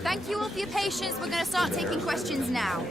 Thank you all for your patience. We're going to start taking questions now.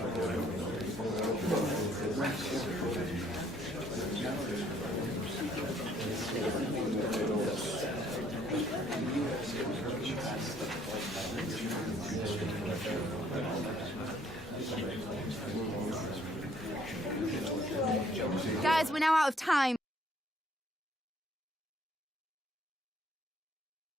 Guys, we're now out of time.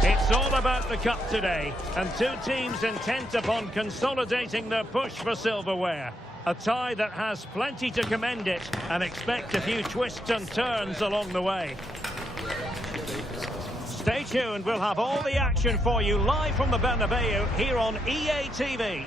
It's all about the cup today, and two teams intent upon consolidating their push for silverware. A tie that has plenty to commend it, and expect a few twists and turns along the way. Stay tuned, we'll have all the action for you live from the Bernabeu here on EA TV.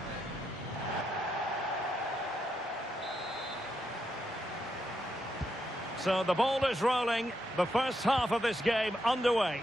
So the ball is rolling, the first half of this game underway.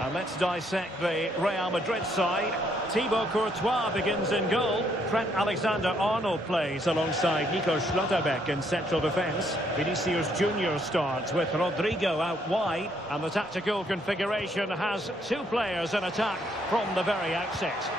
And let's dissect the Real Madrid side. Thibaut Courtois begins in goal. Trent Alexander-Arnold plays alongside Nico Schlotterbeck in central defence. Vinicius Junior starts with Rodrigo out wide. And the tactical configuration has two players in attack from the very outset.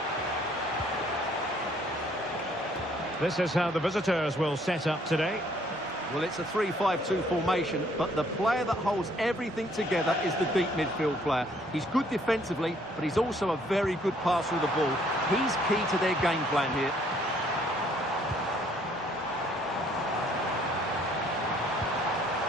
This is how the visitors will set up today. Well, it's a 3-5-2 formation, but the player that holds everything together is the deep midfield player. He's good defensively, but he's also a very good passer of the ball. He's key to their game plan here.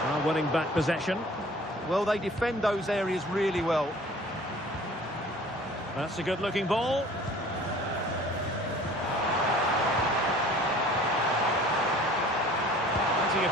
Now winning back possession. Well, they defend those areas really well. That's a good-looking ball.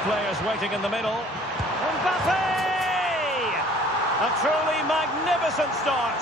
Players waiting in the middle. Mbappe! A truly magnificent start.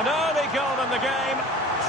An early goal in the game,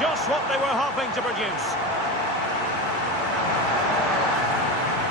just what they were hoping to produce.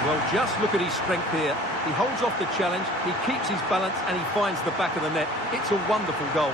Well, just look at his strength here. He holds off the challenge, he keeps his balance, and he finds the back of the net. It's a wonderful goal.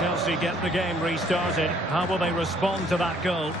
Chelsea get the game restarted. How will they respond to that goal?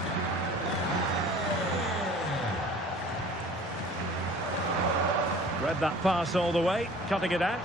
Read that pass all the way, cutting it out.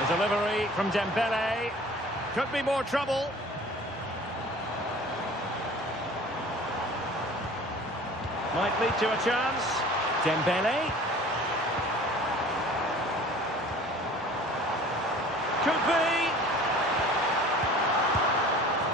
The delivery from Dembele. Could be more trouble. Might lead to a chance. Dembele. Could be.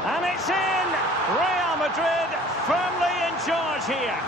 And it's in! Real Madrid firmly in charge here.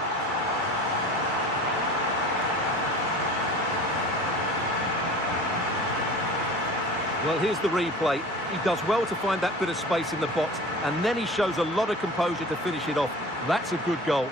Well, here's the replay. He does well to find that bit of space in the box, and then he shows a lot of composure to finish it off. That's a good goal.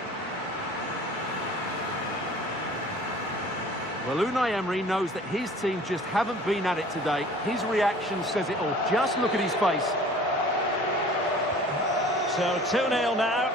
Well, Unai Emery knows that his team just haven't been at it today. His reaction says it all. Just look at his face. So 2-0 now.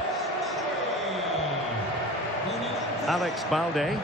Alex Balde.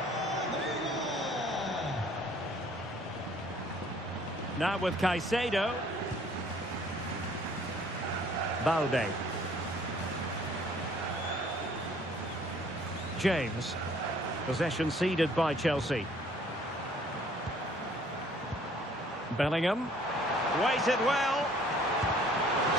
Now with Caicedo. Balde. James. Possession ceded by Chelsea. Bellingham. Waited well.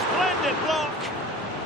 Splendid block.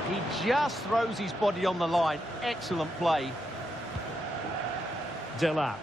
He just throws his body on the line. Excellent play. Delap.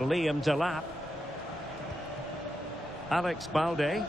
Liam Delap. Alex Balde.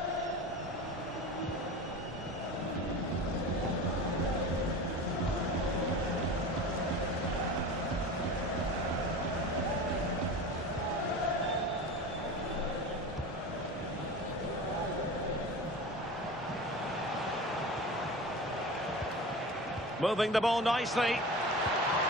Moving the ball nicely.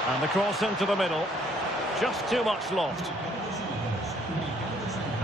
And the cross into the middle. Just too much loft.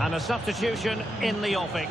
And a substitution in the offing.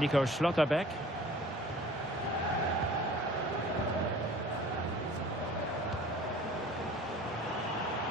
Nico Schlotterbeck.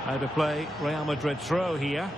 Out of play, Real Madrid throw here.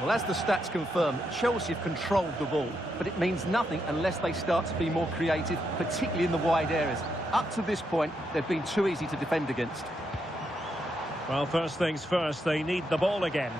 Well, as the stats confirm, Chelsea have controlled the ball, but it means nothing unless they start to be more creative, particularly in the wide areas. Up to this point, they've been too easy to defend against. Well, first things first, they need the ball again.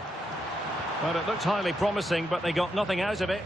Well, it looked highly promising, but they got nothing out of it.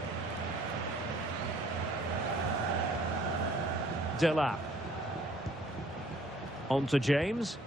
Delap. On to James.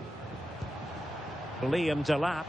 Liam Delap.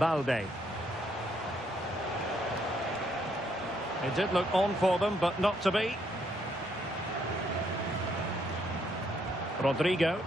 Balde. It did look on for them, but not to be. Rodrigo.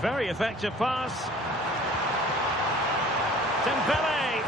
Very effective pass. Dembele.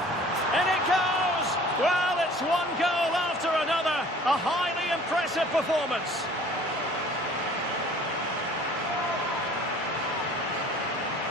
And it goes! Well, it's one goal after another. A highly impressive performance.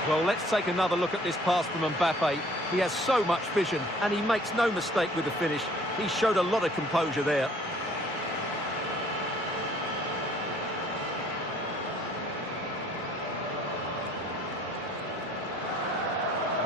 Well, let's take another look at this pass from Mbappe. He has so much vision, and he makes no mistake with the finish. He showed a lot of composure there.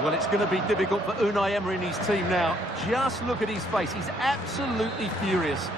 Well, it's going to be difficult for Unai Emery and his team now. Just look at his face. He's absolutely furious.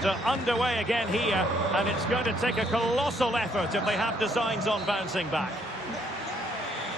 So underway again here, and it's going to take a colossal effort if they have designs on bouncing back.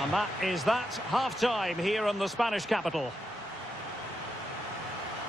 And that is that, half-time here in the Spanish capital.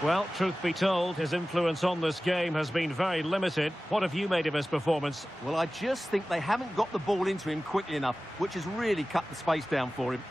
Well, truth be told, his influence on this game has been very limited. What have you made of his performance? Well, I just think they haven't got the ball into him quickly enough, which has really cut the space down for him.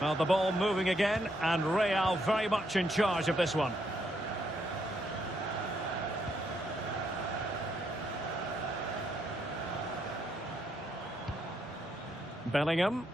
Well, the ball moving again, and Real very much in charge of this one. Bellingham.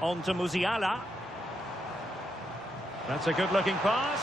On to Musiala. That's a good-looking pass.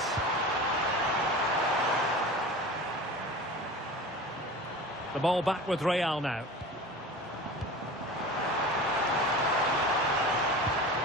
The ball back with Real now.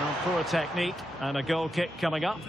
Well, poor technique, and a goal kick coming up.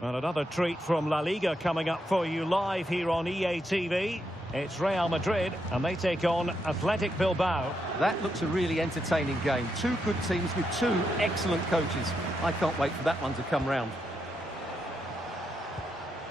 And another treat from La Liga coming up for you live here on EA TV. It's Real Madrid, and they take on Athletic Bilbao. That looks a really entertaining game. Two good teams with two excellent coaches. I can't wait for that one to come round.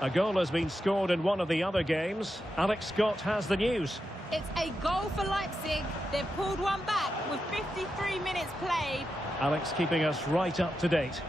A goal has been scored in one of the other games. Alex Scott has the news. It's a goal for Leipzig. They've pulled one back with 53 minutes played. Alex keeping us right up to date.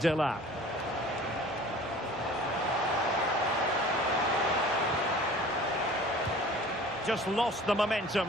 Delap. Just lost the momentum.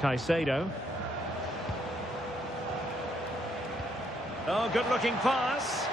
Caicedo. Oh, good-looking pass.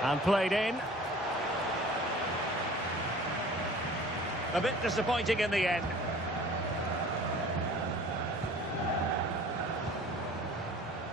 And played in. A bit disappointing in the end.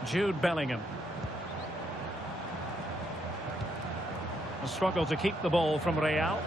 Jude Bellingham. A struggle to keep the ball from Real.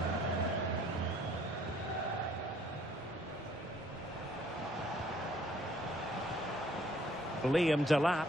Liam Delap.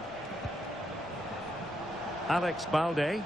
Alex Balde.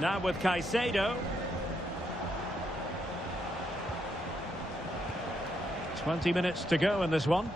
Now with Caicedo. 20 minutes to go in this one.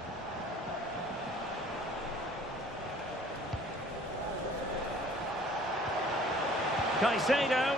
Caicedo.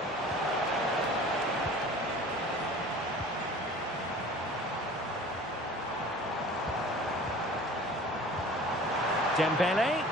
Dembele.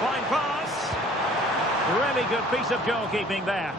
Fine pass. Really good piece of goalkeeping there.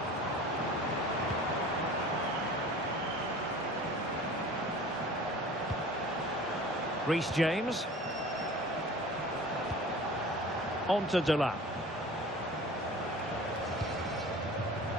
Reece James. On to Delap.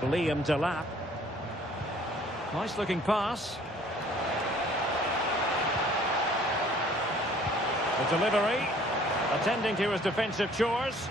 Liam Delap. Nice looking pass. The delivery. Attending to his defensive chores.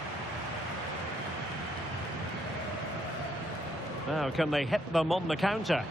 Now, can they hit them on the counter?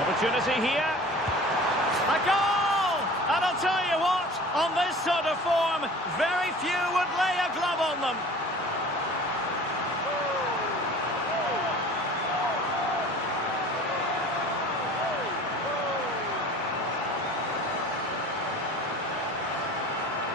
Opportunity here. A goal! And I'll tell you what, on this sort of form, very few would lay a glove on them.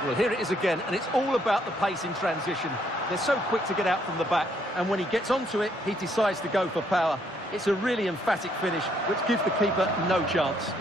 Well, here it is again, and it's all about the pace in transition. They're so quick to get out from the back, and when he gets onto it, he decides to go for power. It's a really emphatic finish, which gives the keeper no chance.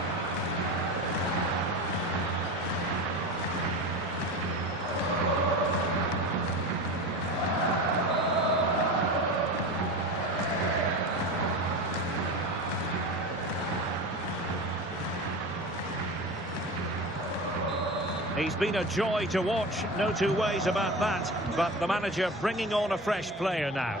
He's been a joy to watch, no two ways about that. But the manager bringing on a fresh player now.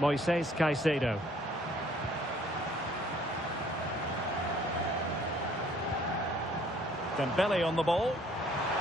Moises Caicedo. Dembele on the ball.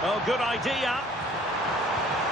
Oh, good idea.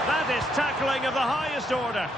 That is tackling of the highest order.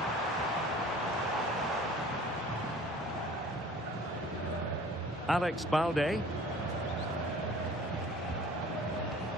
Alex Balde.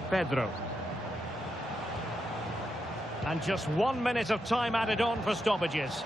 Pedro. And just 1 minute of time added on for stoppages.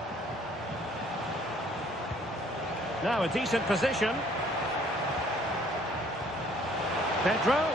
Now a decent position. Pedro.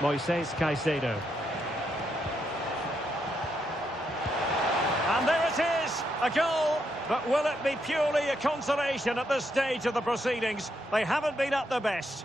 Moises Caicedo. And there it is, a goal. But will it be purely a consolation at this stage of the proceedings? They haven't been at their best.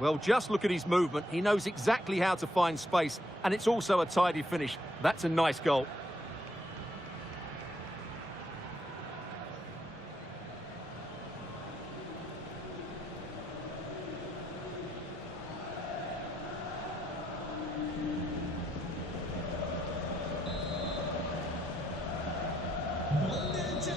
Well, just look at his movement. He knows exactly how to find space, and it's also a tidy finish. That's a nice goal.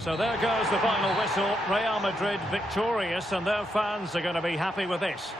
So there goes the final whistle. Real Madrid victorious, and their fans are going to be happy with this.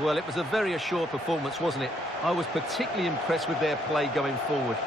Well, it was a very assured performance, wasn't it? I was particularly impressed with their play going forward.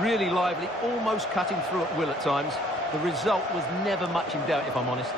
Really lively, almost cutting through at will at times. The result was never much in doubt, if I'm honest.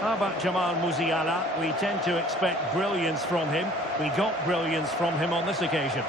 How about Jamal Musiala? We tend to expect brilliance from him. We got brilliance from him on this occasion.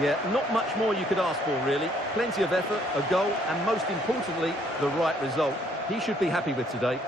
Yeah, not much more you could ask for, really. Plenty of effort, a goal, and most importantly, the right result. He should be happy with today.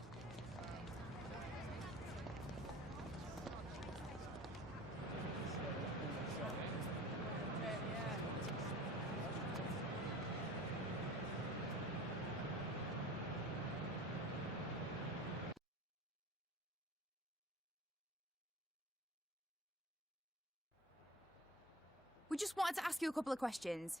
We just wanted to ask you a couple of questions.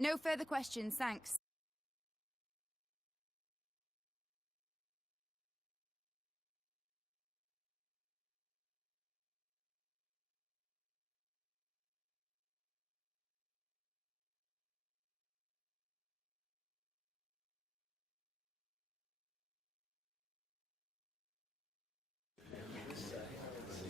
No further questions, thanks.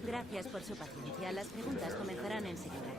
Gracias por su paciencia. Las preguntas comenzarán enseguida.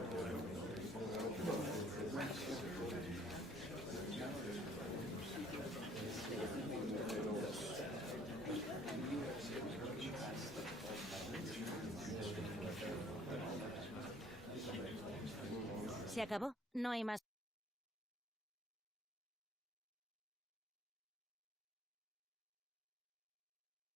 Se acabó. No hay más.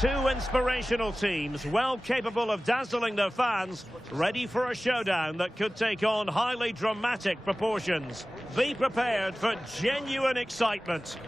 Two inspirational teams, well capable of dazzling their fans, ready for a showdown that could take on highly dramatic proportions. Be prepared for genuine excitement.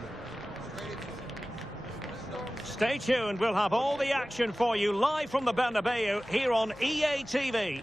Stay tuned, we'll have all the action for you live from the Bernabeu here on EA TV.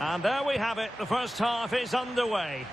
And there we have it, the first half is underway.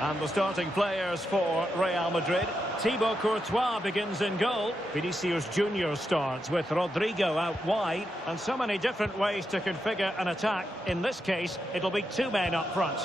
And the starting players for Real Madrid. Thibaut Courtois begins in goal. Vinicius Junior starts with Rodrigo out wide. And so many different ways to configure an attack. In this case, it'll be two men up front.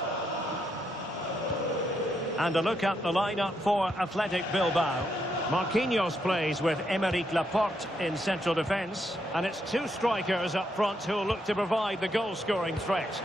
And a look at the lineup for Athletic Bilbao. Marquinhos plays with Aymeric Laporte in central defence. And it's two strikers up front who'll look to provide the goal-scoring threat.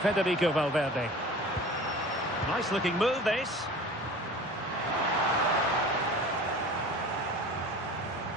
Federico Valverde. Nice looking move this.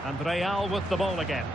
And Real with the ball again.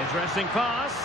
Interesting pass.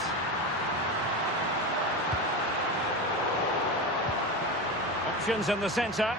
Options in the centre.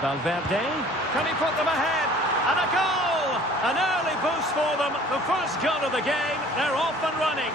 Valverde. Can he put them ahead? And a goal! An early boost for them. The first goal of the game. They're off and running.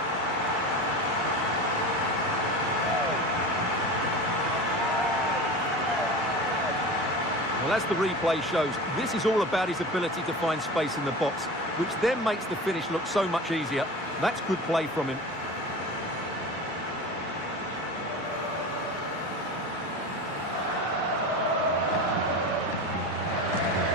Well, as the replay shows, this is all about his ability to find space in the box, which then makes the finish look so much easier. That's good play from him.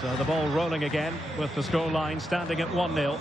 So the ball rolling again with the scoreline standing at 1-0.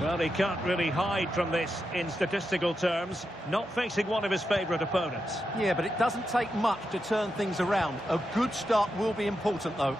Well, he can't really hide from this in statistical terms. Not facing one of his favourite opponents. Yeah, but it doesn't take much to turn things around. A good start will be important, though.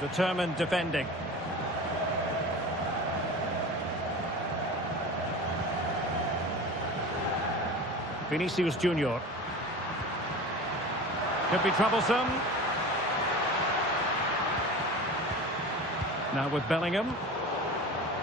Determined defending. Vinicius Junior. Could be troublesome. Now with Bellingham.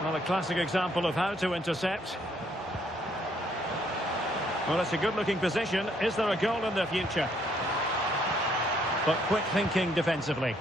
Well, a classic example of how to intercept. Well, it's a good-looking position. Is there a goal in the future? But quick thinking defensively.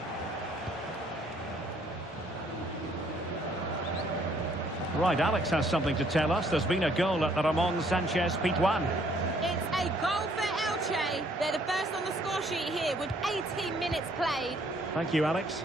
Right, Alex has something to tell us. There's been a goal at the Ramon Sanchez Pizjuan. It's a goal for Elche. They're the first on the score sheet here with 18 minutes played. Thank you, Alex.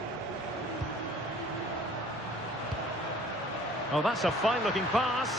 Oh, that's a fine-looking pass.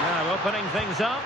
Now opening things up.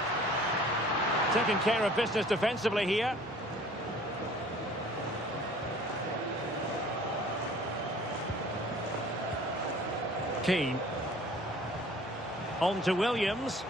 Taking care of business defensively here. Keane. On to Williams.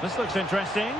This looks interesting.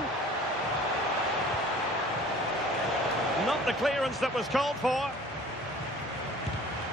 Not the clearance that was called for.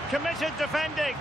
Committed defending.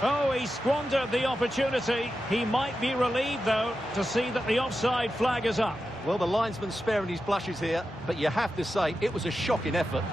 Oh, he squandered the opportunity. He might be relieved, though, to see that the offside flag is up. Well, the linesman's sparing his blushes here, but you have to say it was a shocking effort.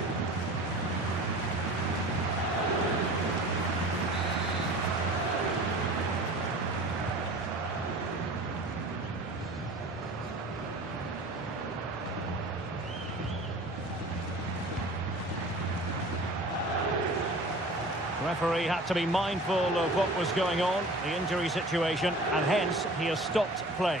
The referee had to be mindful of what was going on, the injury situation, and hence he has stopped play.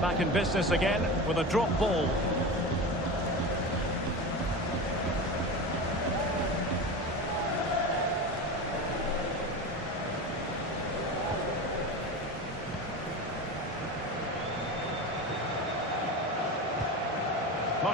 Back in business again with a drop ball.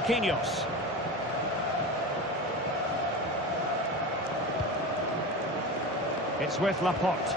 Marquinhos. It's with Laporte.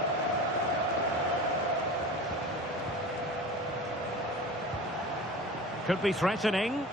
Could be threatening.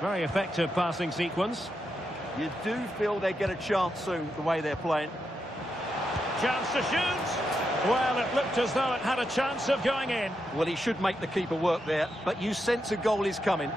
Very effective passing sequence. You do feel they get a chance soon, the way they're playing. Chance to shoot. Well, it looked as though it had a chance of going in. Well, he should make the keeper work there, but you sense a goal is coming.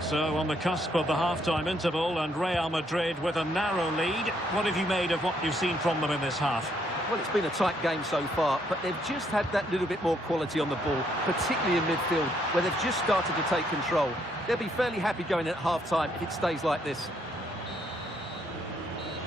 So on the cusp of the half-time interval, and Real Madrid with a narrow lead. What have you made of what you've seen from them in this half? Well, it's been a tight game so far, but they've just had that little bit more quality on the ball, particularly in midfield, where they've just started to take control. They'll be fairly happy going in at half-time if it stays like this.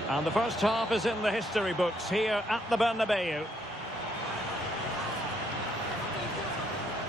And the first half is in the history books here at the Bernabeu.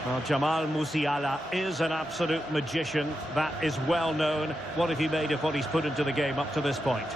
Well, Jamal Musiala is an absolute magician. That is well known. What have you made of what he's put into the game up to this point?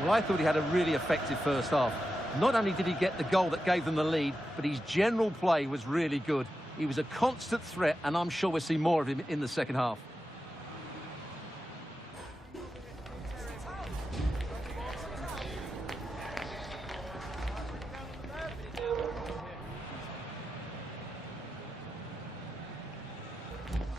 Well, I thought he had a really effective first half. Not only did he get the goal that gave them the lead, but his general play was really good. He was a constant threat, and I'm sure we'll see more of him in the second half.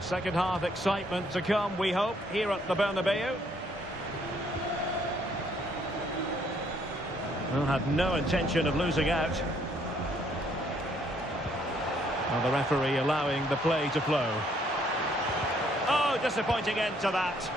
Second half excitement to come, we hope, here at the Bernabeu. Well, had no intention of losing out. Well, the referee allowing the play to flow. Oh, disappointing end to that.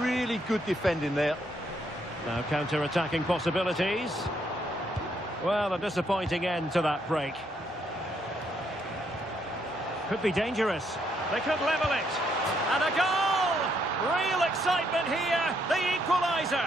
Really good defending there. Now counter-attacking possibilities. Well, a disappointing end to that break. Could be dangerous. They could level it. And a goal! Real excitement here. The equaliser.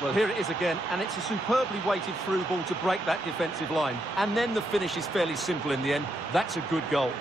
Well, here it is again, and it's a superbly weighted through ball to break that defensive line. And then the finish is fairly simple in the end. That's a good goal.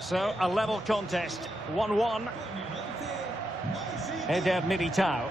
So, a level contest, 1-1. Eder Militao.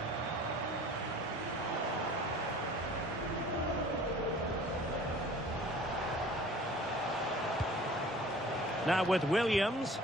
Now with Williams.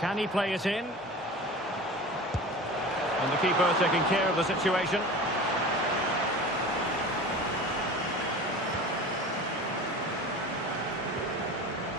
Can he play it in? And the keeper taking care of the situation.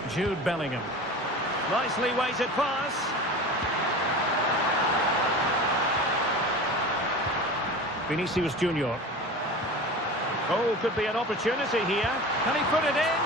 Jude Bellingham. Nicely weighted pass. Vinicius Junior. Oh, could be an opportunity here. Can he put it in?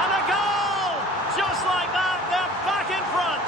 And a goal! Just like that, they're back in front.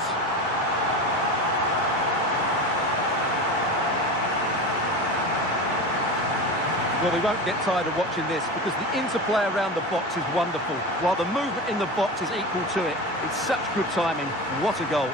Well, we won't get tired of watching this because the interplay around the box is wonderful, while the movement in the box is equal to it. It's such good timing. What a goal.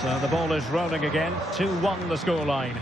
So the ball is rolling again. 2-1 the scoreline.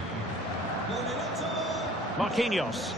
Marquinhos.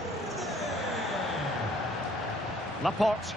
Laporte.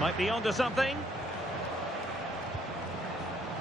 Might be onto something.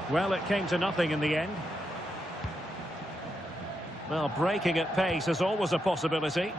Well, it came to nothing in the end. Well, breaking at pace is always a possibility.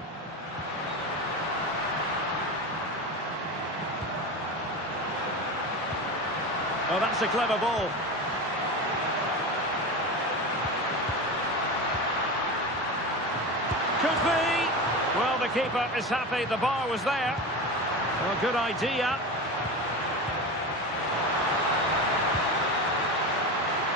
Oh, that's a clever ball. Could be. Well, the keeper is happy the bar was there. Well, good idea.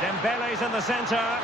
Dembele's in the centre.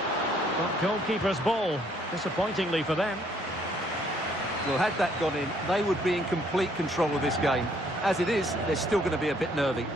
But goalkeeper's ball. Disappointingly for them. Well, had that gone in, they would be in complete control of this game. As it is, they're still going to be a bit nervy.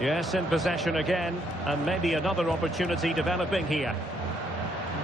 Yes, in possession again, and maybe another opportunity developing here.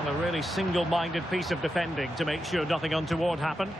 Well, a really single-minded piece of defending to make sure nothing untoward happened.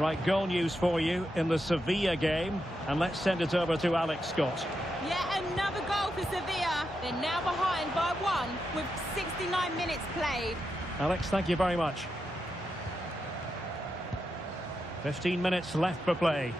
Right, goal news for you in the Sevilla game, and let's send it over to Alex Scott. Yeah, another goal for Sevilla. They're now behind by 1 with 69 minutes played. Alex, thank you very much. 15 minutes left for play.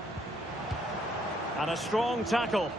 And a strong tackle.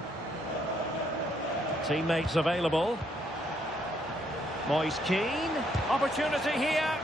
Teammates available. Moise Keane. Opportunity here.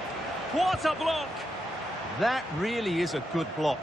What a block! That really is a good block.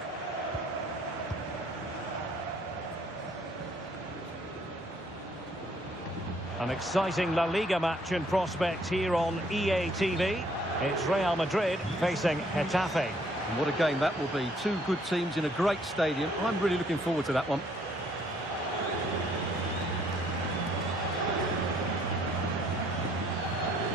An exciting La Liga match in prospect here on EA TV. It's Real Madrid facing Getafe. And what a game that will be. Two good teams in a great stadium. I'm really looking forward to that one.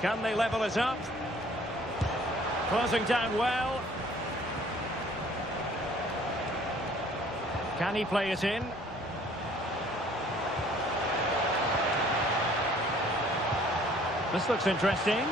Can they level it up? Closing down well. Can he play it in? This looks interesting.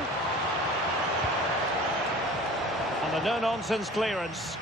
And a no-nonsense clearance.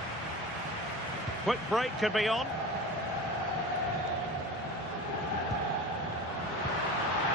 Quick break could be on.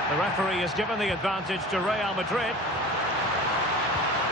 The referee has given the advantage to Real Madrid.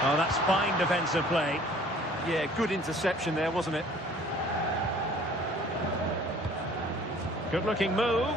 Oh, that's fine defensive play. Yeah, good interception there, wasn't it? Good-looking move.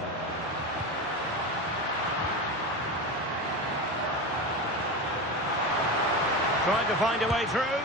Trying to find a way through.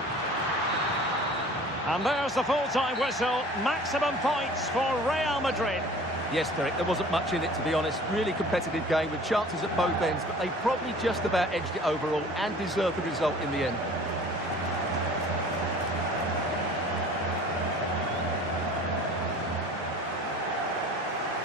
And there's the full-time whistle. Maximum points for Real Madrid. Yes, Derek, there wasn't much in it, to be honest. Really competitive game with chances at both ends, but they probably just about edged it overall and deserved the result in the end.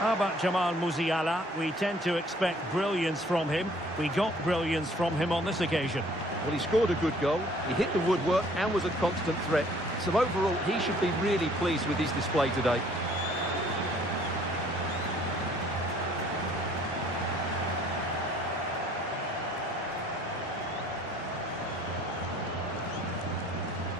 How about Jamal Musiala? We tend to expect brilliance from him. We got brilliance from him on this occasion. Well, he scored a good goal, he hit the woodwork and was a constant threat. So overall, he should be really pleased with his display today.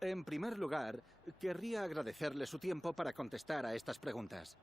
En primer lugar, querría agradecerle su tiempo para contestar a estas preguntas.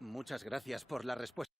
Muchas gracias por la respuesta.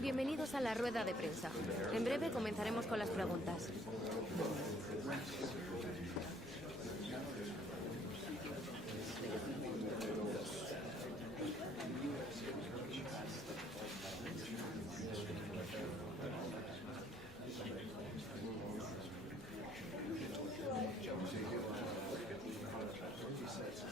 Bienvenidos a la rueda de prensa. En breve comenzaremos con las preguntas.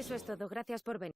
Eso es todo. Gracias por venir.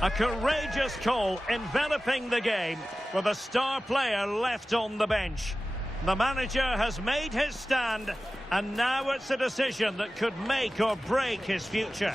A courageous call enveloping the game with a star player left on the bench. The manager has made his stand, and now it's a decision that could make or break his future.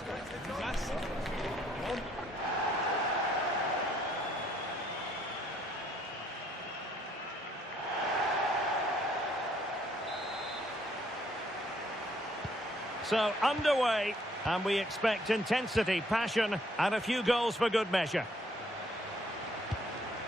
So underway, and we expect intensity, passion, and a few goals for good measure.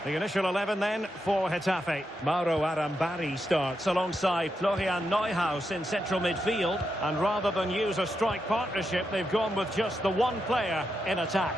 The initial 11 then for Getafe. Mauro Arambari starts alongside Florian Neuhaus in central midfield. And rather than use a strike partnership, they've gone with just the one player in attack.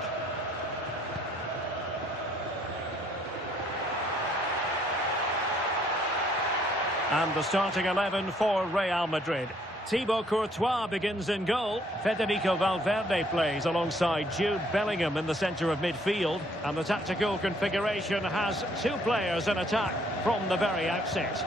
And the starting 11 for Real Madrid. Thibaut Courtois begins in goal. Federico Valverde plays alongside Jude Bellingham in the centre of midfield. And the tactical configuration has two players in attack from the very outset.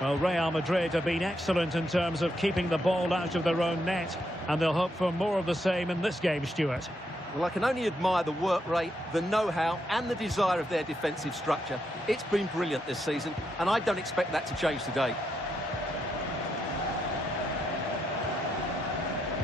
Well, Real Madrid have been excellent in terms of keeping the ball out of their own net. And they'll hope for more of the same in this game, Stuart. Well, I can only admire the work rate, the know-how and the desire of their defensive structure. It's been brilliant this season, and I don't expect that to change today.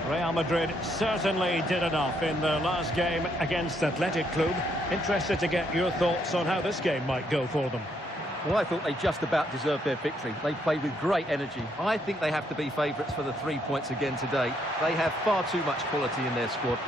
Real Madrid certainly did enough in their last game against Atlético. Interested to get your thoughts on how this game might go for them. Well, I thought they just about deserved their victory. They played with great energy. I think they have to be favourites for the 3 points again today. They have far too much quality in their squad.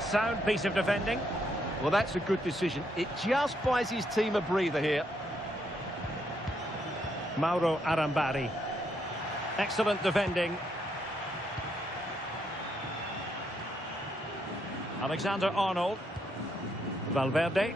Sound piece of defending. Well, that's a good decision. It just buys his team a breather here. Mauro Arambari. Excellent defending. Alexander-Arnold. Valverde.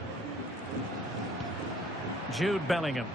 Jude Bellingham.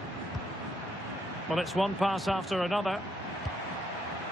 Well, it's one pass after another.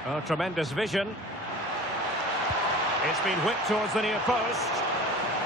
Oh, tremendous vision. It's been whipped towards the near post.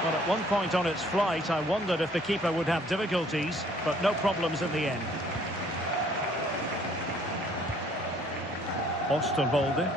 Well, at one point on its flight, I wondered if the keeper would have difficulties, but no problems in the end. Osterwolde.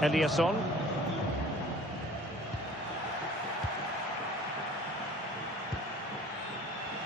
Eliasson.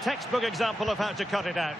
Textbook example of how to cut it out.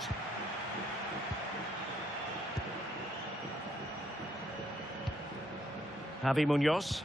Javi Munoz.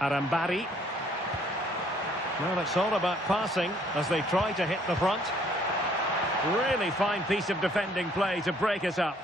Arambari. Well, it's all about passing as they try to hit the front. Really fine piece of defending play to break it up.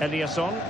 Eliasson.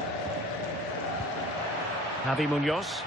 Javi Munoz.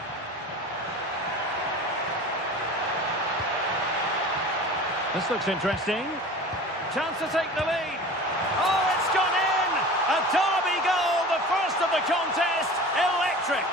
This looks interesting. Chance to take the lead. Oh, it's gone in! A derby goal, the first of the contest. Electric.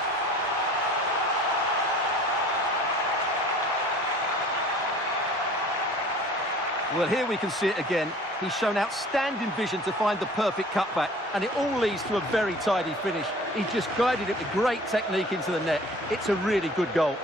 Well, here we can see it again. He's shown outstanding vision to find the perfect cutback, and it all leads to a very tidy finish. He just guided it with great technique into the net. It's a really good goal.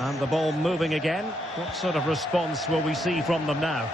And the ball moving again. What sort of response will we see from them now?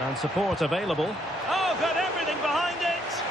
And support available. Oh, got everything behind it!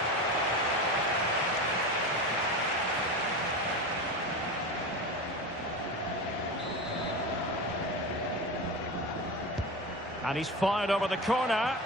And he's fired over the corner.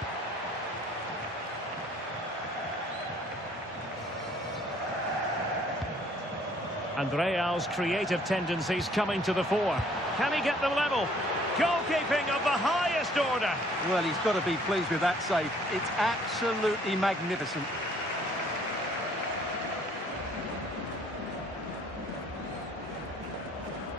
And Real's creative tendencies coming to the fore. Can he get the level? Goalkeeping of the highest order. Well, he's got to be pleased with that save. It's absolutely magnificent.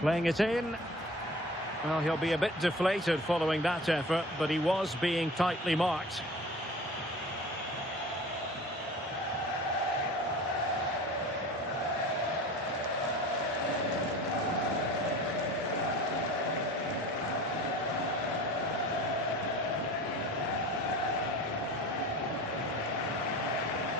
Playing it in. Well, he'll be a bit deflated following that effort, but he was being tightly marked.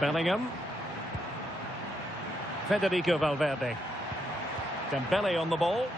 Bellingham. Federico Valverde. Dembele on the ball.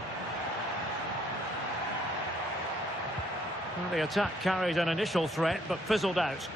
Well, the attack carried an initial threat, but fizzled out.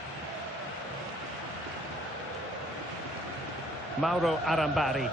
Mauro Arambari.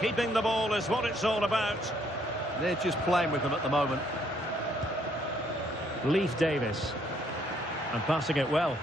Keeping the ball is what it's all about. They're just playing with them at the moment. Leif Davis. And passing it well.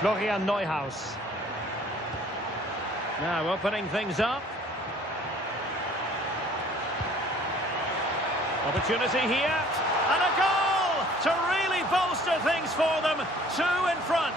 Florian Neuhaus. Now opening things up. Opportunity here. And a goal to really bolster things for them. 2 in front.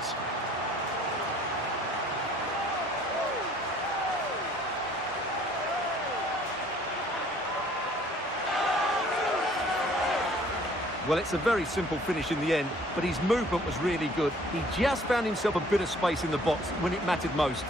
Well, it's a very simple finish in the end, but his movement was really good. He just found himself a bit of space in the box when it mattered most.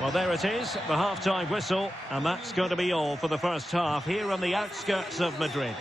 Well, there it is, the half-time whistle, and that's going to be all for the first half here on the outskirts of Madrid.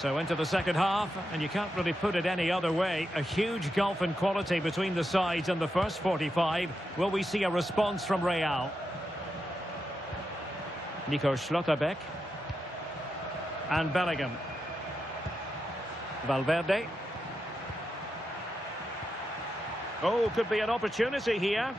So into the second half, and you can't really put it any other way. A huge gulf in quality between the sides in the first 45. Will we see a response from Real? Nico Schlotterbeck. And Bellingham. Valverde. Oh, could be an opportunity here.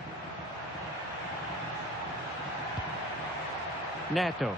Neto.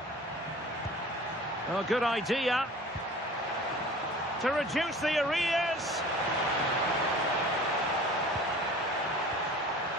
Oh, good idea. To reduce the arrears.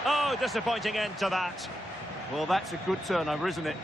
Oh, disappointing end to that. Well, that's a good turnover, isn't it?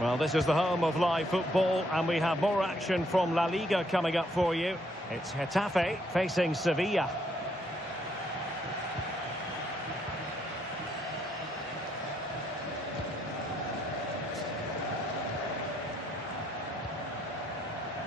Well, this is the home of live football, and we have more action from La Liga coming up for you. It's Getafe facing Sevilla.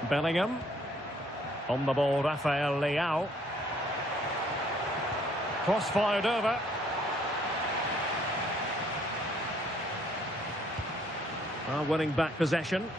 Bellingham. On the ball, Rafael Leao. Cross fired over. Winning back possession.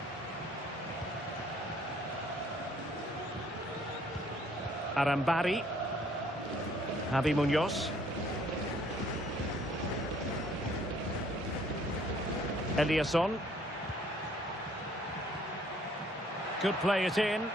Arambari. Javi Munoz. Eliasson. Could play it in.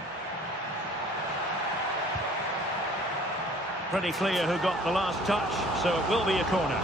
Pretty clear who got the last touch, so it will be a corner.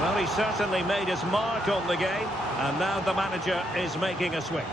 Well, he certainly made his mark on the game, and now the manager is making a switch.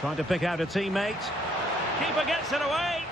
Trying to pick out a teammate. Keeper gets it away.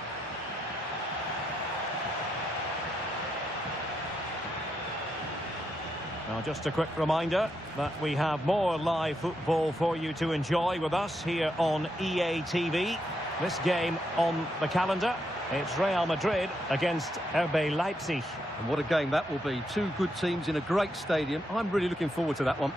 Now, just a quick reminder that we have more live football for you to enjoy with us here on EA TV. This game on the calendar, it's Real Madrid against RB Leipzig. And what a game that will be. Two good teams in a great stadium. I'm really looking forward to that one.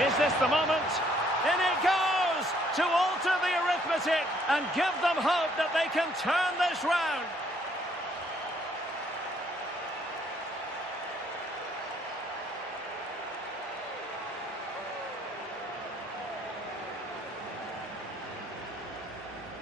Is this the moment? In it goes to alter the arithmetic and give them hope that they can turn this round.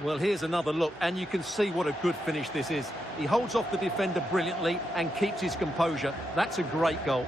Well, here's another look, and you can see what a good finish this is. He holds off the defender brilliantly and keeps his composure. That's a great goal.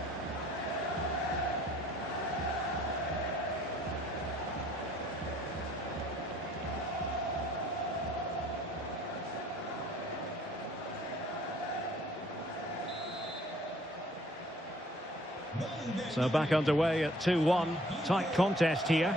So back underway at 2-1. Tight contest here.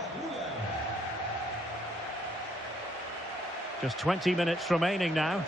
Just 20 minutes remaining now.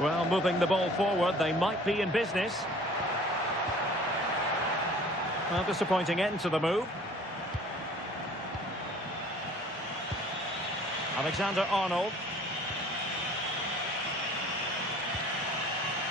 Well, moving the ball forward, they might be in business. Well, disappointing end to the move. Alexander-Arnold.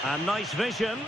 And nice vision.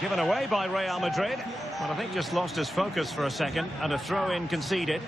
Given away by Real Madrid. Well, I think just lost his focus for a second, and a throw-in conceded.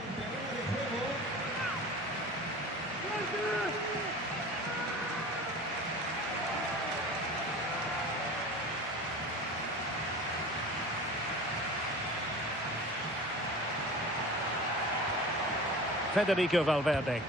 Federico Valverde.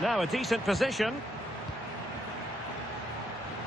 Now a decent position.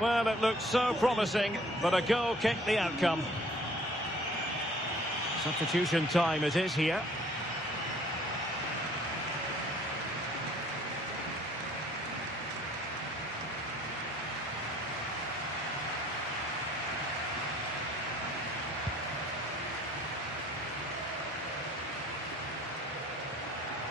Well, it looked so promising, but a goal kicked the outcome. Substitution time it is here.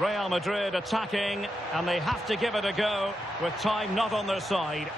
Real Madrid attacking, and they have to give it a go with time not on their side.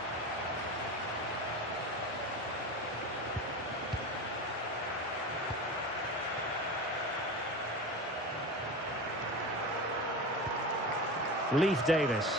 Leif Davis.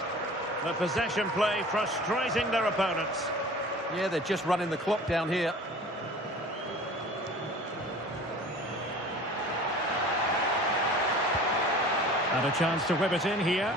The possession play frustrating their opponents. Yeah, they're just running the clock down here. And a chance to whip it in here.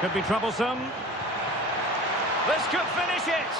Could be troublesome. This could finish it.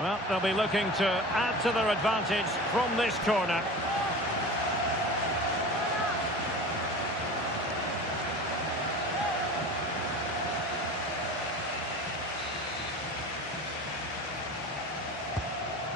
Well, they'll be looking to add to their advantage from this corner.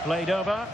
Played over.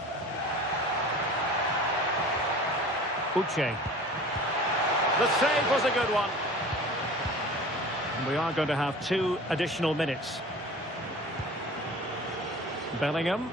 Uche. The save was a good one. And we are going to have 2 additional minutes. Bellingham.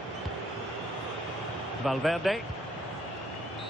Valverde.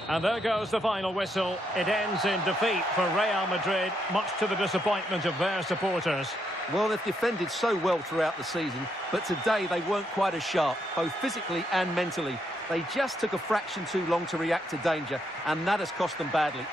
And there goes the final whistle. It ends in defeat for Real Madrid, much to the disappointment of their supporters. Well, they've defended so well throughout the season, but today they weren't quite as sharp, both physically and mentally. They just took a fraction too long to react to danger, and that has cost them badly.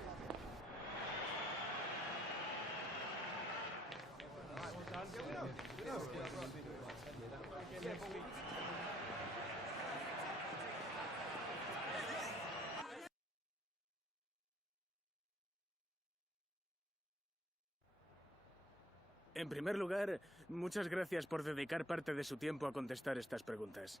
En primer lugar, muchas gracias por dedicar parte de su tiempo a contestar estas preguntas.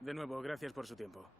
De nuevo, gracias por su tiempo.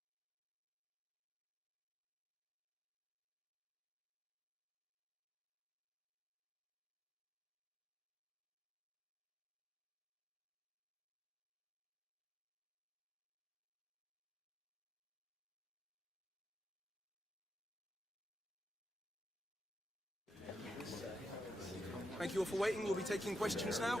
Thank you all for waiting. We'll be taking questions now.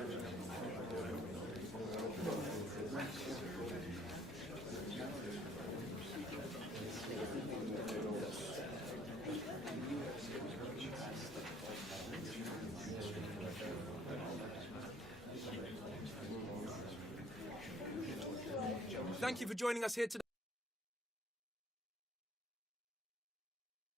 Thank you for joining us here today.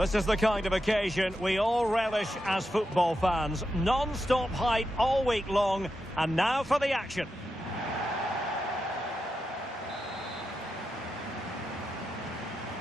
This is the kind of occasion we all relish as football fans. Non-stop hype all week long, and now for the action.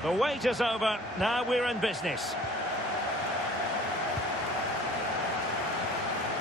The wait is over, now we're in business.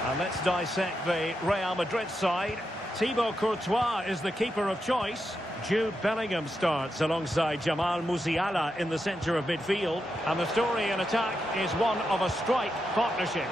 And let's dissect the Real Madrid side. Thibaut Courtois is the keeper of choice. Jude Bellingham starts alongside Jamal Musiala in the centre of midfield. And the story in attack is one of a strike partnership.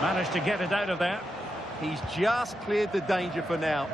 Managed to get it out of there. He's just cleared the danger for now.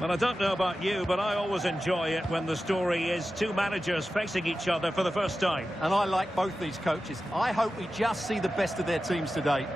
Well, I don't know about you, but I always enjoy it when the story is two managers facing each other for the first time. And I like both these coaches. I hope we just see the best of their teams today.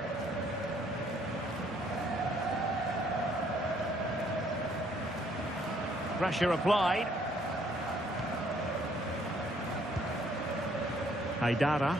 Pressure applied. Haidara.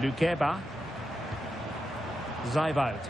Lukeba. Zaivout.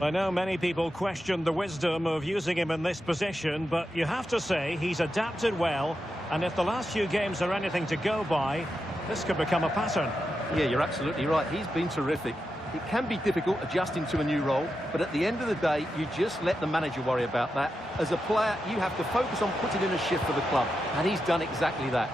I know many people question the wisdom of using him in this position, but you have to say he's adapted well, and if the last few games are anything to go by, this could become a pattern. Yeah, you're absolutely right. He's been terrific. It can be difficult adjusting to a new role, but at the end of the day, you just let the manager worry about that. As a player, you have to focus on putting in a shift for the club, and he's done exactly that.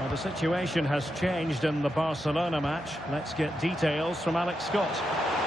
Well, the situation has changed in the Barcelona match. Let's get details from Alex Scott.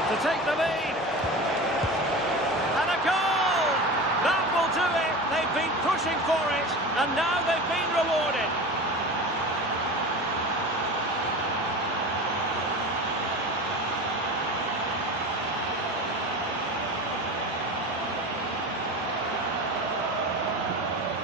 To take the lead. And a goal! That will do it. They've been pushing for it, and now they've been rewarded.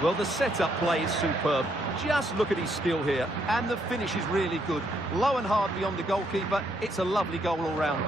Well, the setup play is superb. Just look at his skill here. And the finish is really good. Low and hard beyond the goalkeeper. It's a lovely goal all round.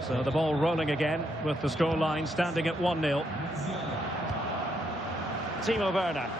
So the ball rolling again with the scoreline standing at 1-0. Timo Werner.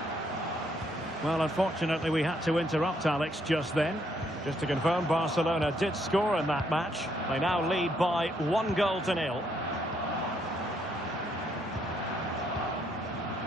Well, unfortunately, we had to interrupt Alex just then. Just to confirm, Barcelona did score in that match. They now lead by 1-0.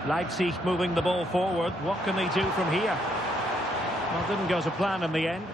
Leipzig moving the ball forward. What can they do from here? Well, didn't go to plan in the end.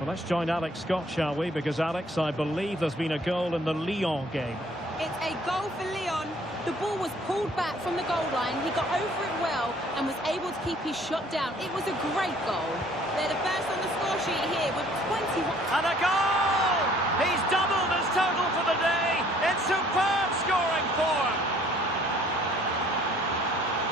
Well, let's join Alex Scott, shall we? Because, Alex, I believe there's been a goal in the Lyon game. It's a goal for Lyon. The ball was pulled back from the goal line. He got over it well and was able to keep his shot down. It was a great goal. They're the first on the score sheet here with 21. And a goal! He's doubled his total for the day. It's superb scoring form.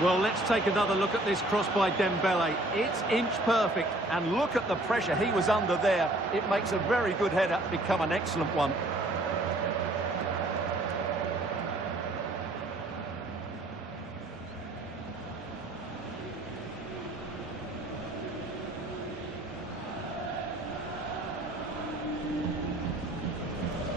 Well, let's take another look at this cross by Dembele. It's inch perfect, and look at the pressure he was under there. It makes a very good header become an excellent one.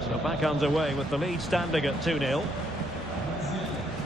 So back underway with the lead standing at 2-0.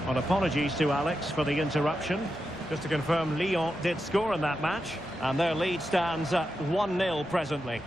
On apologies to Alex for the interruption. Just to confirm, Lyon did score in that match, and their lead stands at 1-0 presently.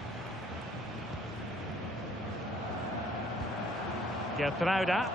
Gertruida.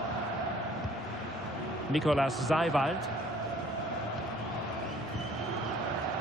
Nicolas Zaivout.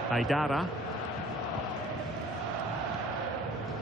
Haidara.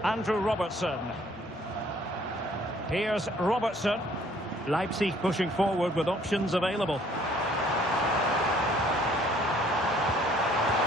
Andrew Robertson. Here's Robertson. Leipzig pushing forward with options available.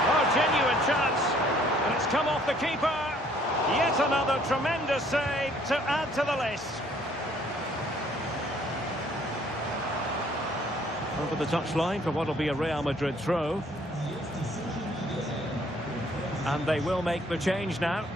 Oh, genuine chance. And it's come off the keeper. Yet another tremendous save to add to the list. Over the touchline for what will be a Real Madrid throw. And they will make the change now.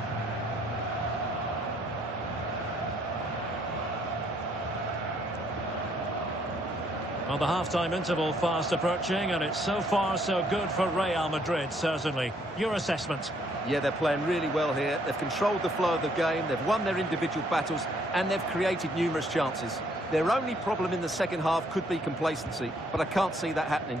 Well, the half-time interval fast approaching, and it's so far so good for Real Madrid, certainly. Your assessment? Yeah, they're playing really well here. They've controlled the flow of the game, they've won their individual battles, and they've created numerous chances. Their only problem in the second half could be complacency, but I can't see that happening.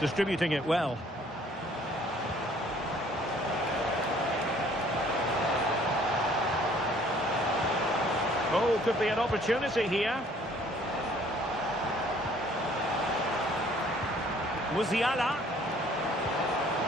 Distributing it well. Oh, could be an opportunity here. Musiala.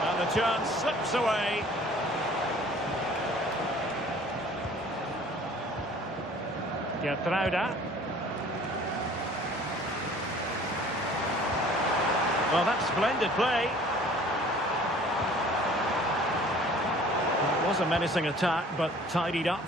And the chance slips away. Gertruida. Well, that's splendid play. It was a menacing attack, but tidied up.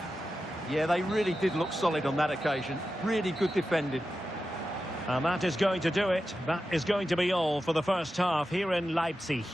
Yeah, they really did look solid on that occasion. Really good defending. And that is going to do it. That is going to be all for the first half here in Leipzig.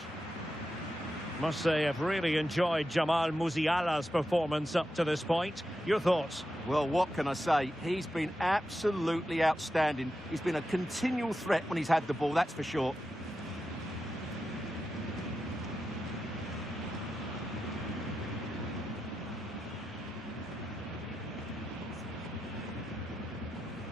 Must say, I've really enjoyed Jamal Musiala's performance up to this point. Your thoughts? Well, what can I say? He's been absolutely outstanding. He's been a continual threat when he's had the ball, that's for sure.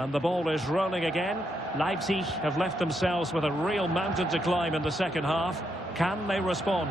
And the ball is rolling again. Leipzig have left themselves with a real mountain to climb in the second half. Can they respond?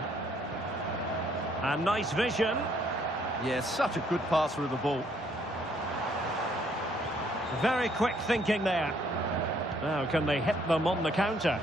And nice vision. Yeah, such a good passer of the ball. Very quick thinking there. Now, can they hit them on the counter?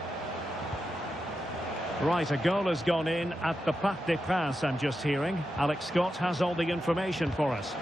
Right, a goal has gone in at the Parc des Princes, I'm just hearing. Alex Scott has all the information for us.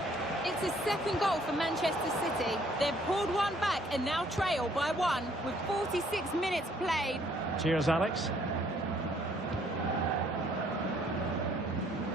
It's a second goal for Manchester City. They've pulled one back and now trail by one with 46 minutes played. Cheers, Alex.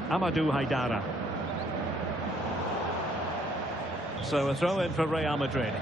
Amadou Haidara. So a throw in for Real Madrid.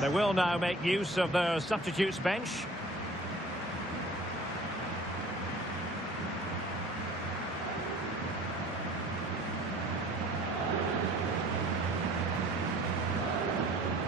They will now make use of their substitutes bench.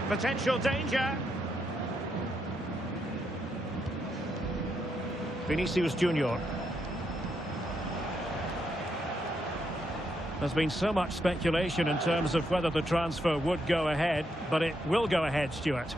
Potential danger. Vinicius Junior. There's been so much speculation in terms of whether the transfer would go ahead, but it will go ahead, Stuart.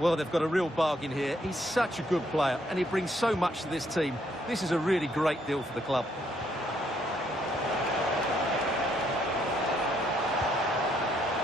Well, they've got a real bargain here. He's such a good player, and he brings so much to this team. This is a really great deal for the club.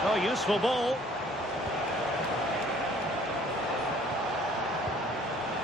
Oh, useful ball.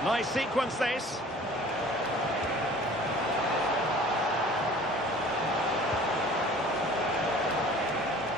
Nice sequence, this.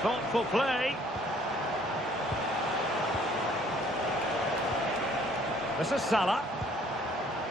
Thoughtful play. This is Salah.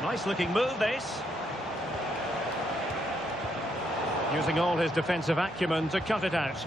Nice looking move, this. Using all his defensive acumen to cut it out.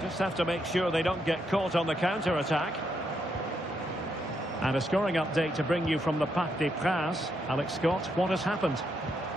Just have to make sure they don't get caught on the counter-attack. And a scoring update to bring you from the Parc des Princes. Alex Scott, what has happened?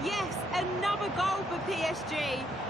Yes, another goal for PSG.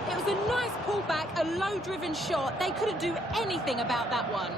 It was a nice pullback, a low-driven shot. They couldn't do anything about that one.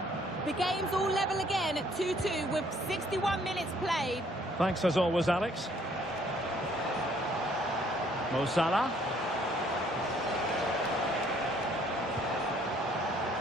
The game's all level again at 2-2 with 61 minutes played. Thanks as always, Alex. Mo Salah.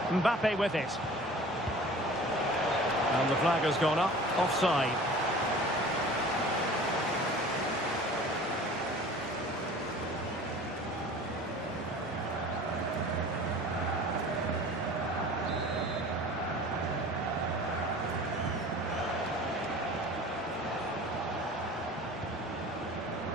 Mbappe with it. And the flag has gone up, offside.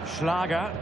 Schlager.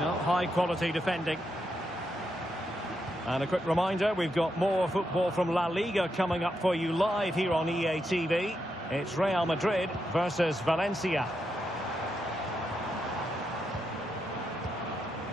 No, high quality defending. And a quick reminder, we've got more football from La Liga coming up for you live here on EA TV. It's Real Madrid versus Valencia.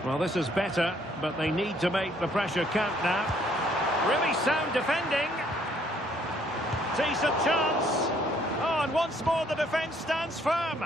Well, this is better, but they need to make the pressure count now. Really sound defending. Decent chance. Oh, and once more the defence stands firm.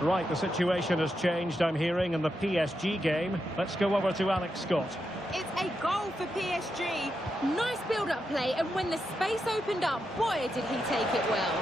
Right, the situation has changed, I'm hearing, in the PSG game. Let's go over to Alex Scott. It's a goal for PSG. Nice build-up play, and when the space opened up, boy, did he take it well.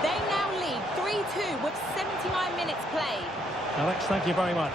They now lead 3-2 with 79 minutes played. Alex, thank you very much.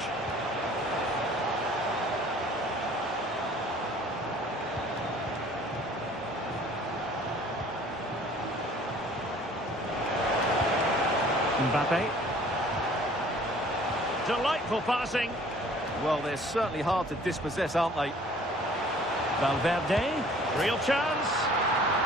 Mbappe. Delightful passing. Well, they're certainly hard to dispossess, aren't they? Valverde. Real chance.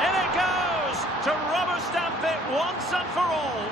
In it goes! To rubber stamp it once and for all.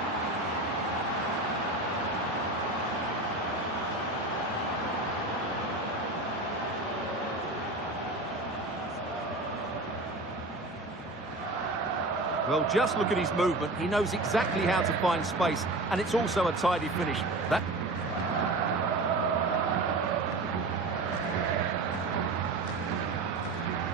Well, just look at his movement. He knows exactly how to find space, and it's also a tidy finish. That...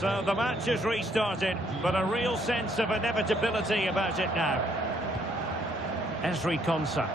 So the match is restarted, but a real sense of inevitability about it now. Ezri Konsa.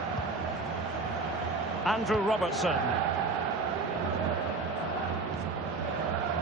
Andrew Robertson.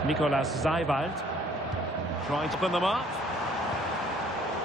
Nicolas Zeiwald. Trying to open them up.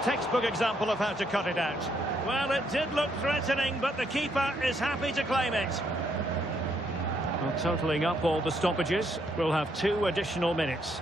Textbook example of how to cut it out. Well, it did look threatening, but the keeper is happy to claim it. Well, totalling up all the stoppages, we'll have 2 additional minutes.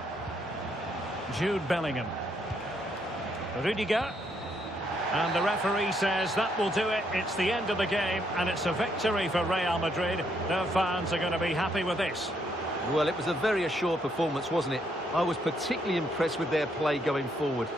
Jude Bellingham. Rudiger. And the referee says that will do it. It's the end of the game, and it's a victory for Real Madrid. Their fans are going to be happy with this. Well, it was a very assured performance, wasn't it? I was particularly impressed with their play going forward.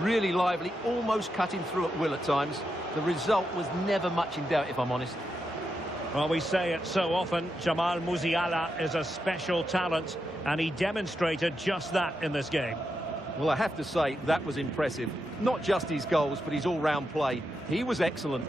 Really lively, almost cutting through at will at times. The result was never much in doubt, if I'm honest. Well, we say it so often, Jamal Musiala is a special talent, and he demonstrated just that in this game. Well, I have to say, that was impressive. Not just his goals, but his all-round play. He was excellent.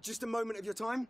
Just a moment of your time.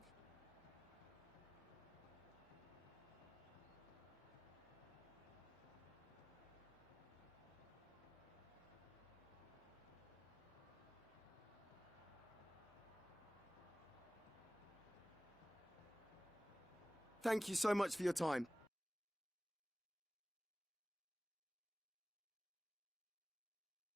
Thank you so much for your time.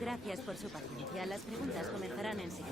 Gracias por su paciencia. Las preguntas comenzarán enseguida.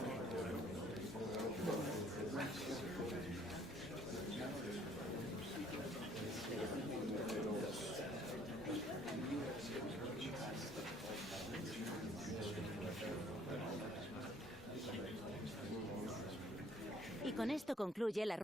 Y con esto concluye la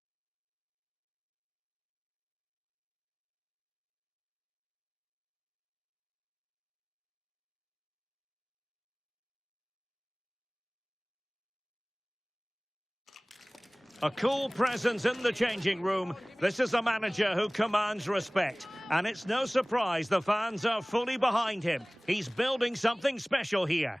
A cool presence in the changing room. This is a manager who commands respect. And it's no surprise the fans are fully behind him. He's building something special here.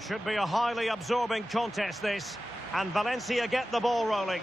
Should be a highly absorbing contest, this. And Valencia get the ball rolling.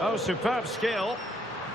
Oh, superb skill.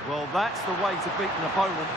Well, that's the way to beat an opponent.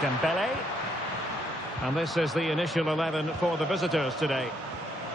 Dembele. And this is the initial 11 for the visitors today.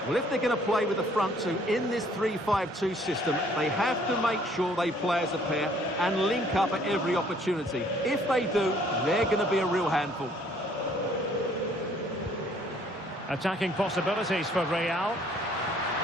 Well, if they're going to play with the front two in this 3-5-2 system, they have to make sure they play as a pair and link up at every opportunity. If they do, they're going to be a real handful. Attacking possibilities for Real.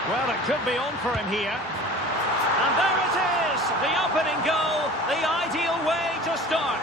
Well, it could be on for him here. And there it is! The opening goal, the ideal way to start.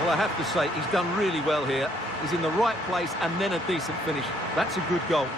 Well, I have to say, he's done really well here. He's in the right place and then a decent finish. That's a good goal.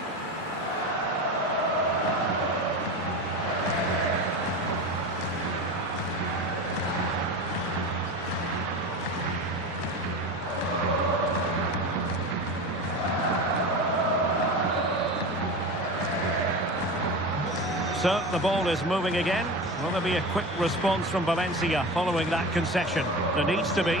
So, the ball is moving again. Will there be a quick response from Valencia following that concession? There needs to be.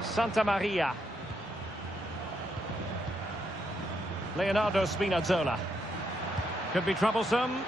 Santa Maria. Leonardo Spinazzola. Could be troublesome.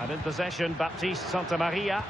And in possession, Baptiste Santa Maria.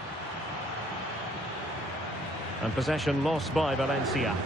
And possession lost by Valencia.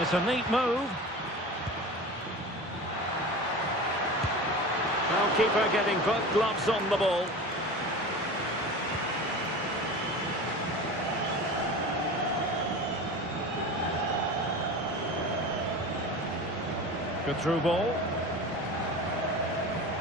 It's a neat move. Goalkeeper getting both gloves on the ball. Good through ball.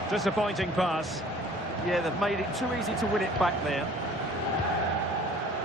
Disappointing pass. Yeah, they've made it too easy to win it back there.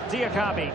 Diakabi.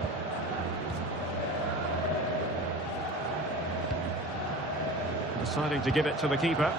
Deciding to give it to the keeper.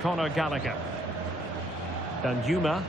Conor Gallagher. Danjuma.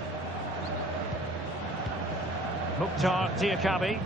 Mukhtar Diakabi.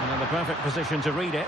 And in the perfect position to read it.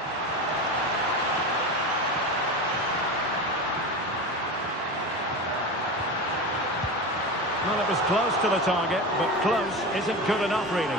Well, it was close to the target, but close isn't good enough, really.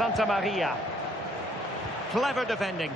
Santa Maria. Clever defending.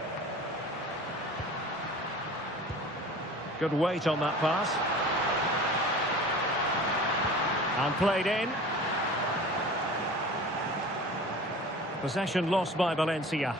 Good weight on that pass. And played in. Possession lost by Valencia.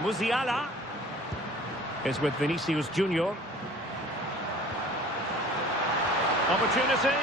Musiala is with Vinicius Junior. Opportunity.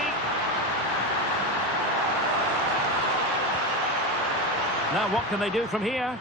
Now what can they do from here?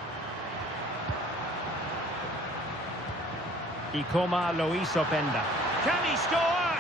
Ikoma Loiso Penda. Can he score?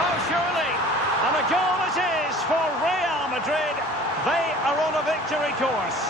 Oh, surely. And a goal it is for Real Madrid. They are on a victory course.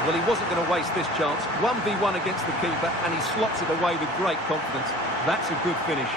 Well, he wasn't going to waste this chance. 1v1 against the keeper, and he slots it away with great confidence. That's a good finish.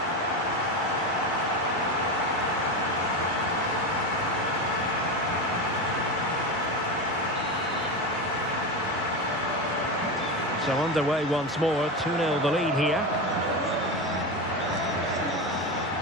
So underway once more, 2-0 the lead here.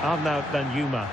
Arnaud Danjuma.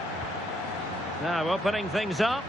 Now opening things up.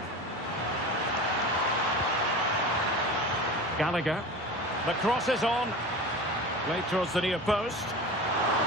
Gallagher. The cross is on. Played towards the near post.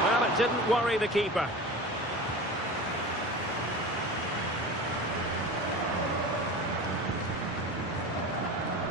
Well, it didn't worry the keeper.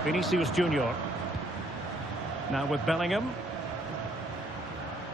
Vinicius Junior. Now with Bellingham.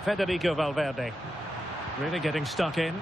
Federico Valverde. Really getting stuck in.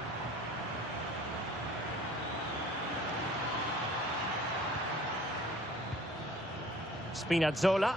Spinazzola.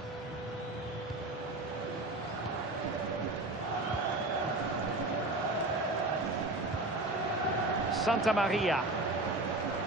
Santa Maria.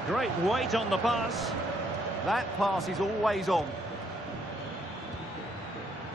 Great weight on the pass. That pass is always on.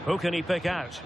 Who can he pick out?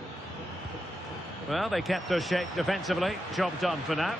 Well, they kept their shape defensively. Job done for now.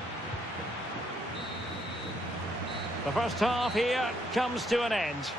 The first half here comes to an end.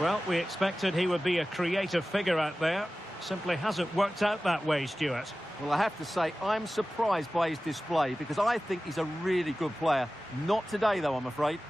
Well, we expected he would be a creative figure out there. Simply hasn't worked out that way, Stuart. Well, I have to say, I'm surprised by his display because I think he's a really good player. Not today, though, I'm afraid.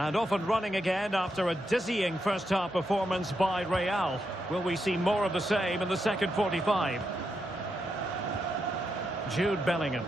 And off and running again after a dizzying first-half performance by Real. Will we see more of the same in the second 45? Jude Bellingham.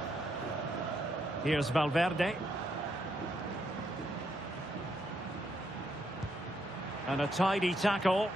Here's Valverde. And a tidy tackle.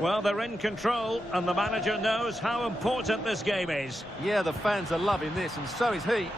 Well, they're in control, and the manager knows how important this game is. Yeah, the fans are loving this, and so is he.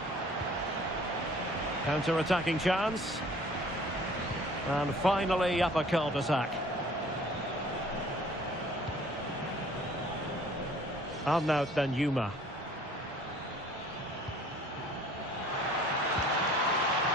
Counter-attacking chance. And finally up a cul-de-sac. Arnaut Danjuma.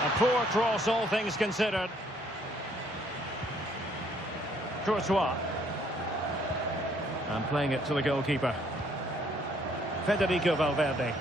A poor cross, all things considered. Courtois. And playing it to the goalkeeper. Federico Valverde.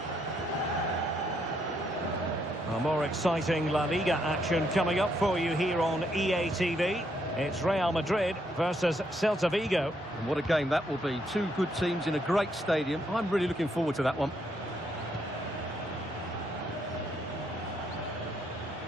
A more exciting La Liga action coming up for you here on EA TV. It's Real Madrid versus Celta Vigo. And what a game that will be. Two good teams in a great stadium. I'm really looking forward to that one.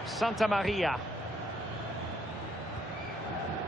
Santa Maria.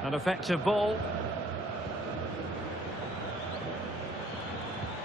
An effective ball.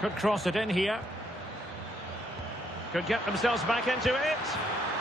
Could cross it in here. Could get themselves back into it.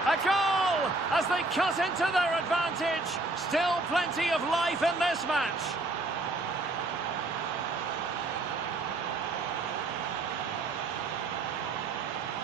A goal as they cut into their advantage. Still plenty of life in this match.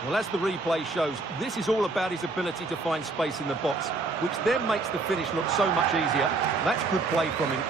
Well, as the replay shows, this is all about his ability to find space in the box, which then makes the finish look so much easier. That's good play from him.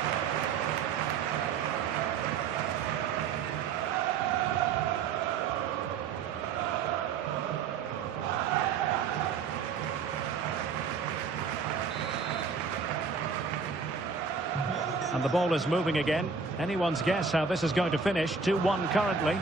And the ball is moving again. Anyone's guess how this is going to finish. 2-1 currently.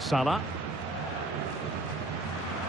Salah.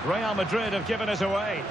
Real Madrid have given us away.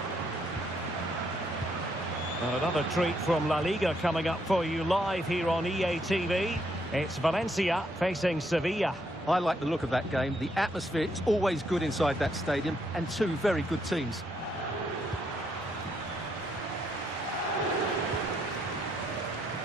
And another treat from La Liga coming up for you live here on EA TV. It's Valencia facing Sevilla. I like the look of that game. The atmosphere is always good inside that stadium, and two very good teams.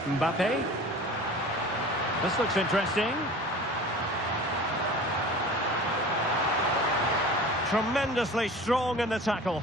Mbappe. This looks interesting. Tremendously strong in the tackle.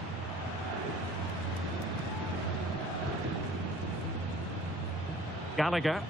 Gallagher.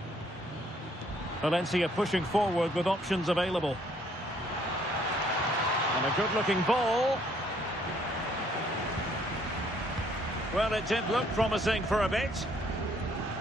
Valencia pushing forward with options available. And a good-looking ball. Well, it did look promising for a bit.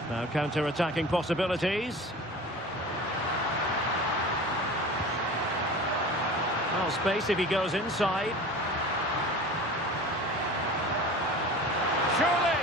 Now counter-attacking possibilities. Well, space if he goes inside. Surely!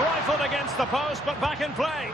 Rifled against the post, but back in play.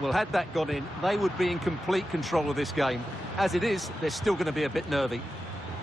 Well, had that gone in, they would be in complete control of this game. As it is, they're still going to be a bit nervy.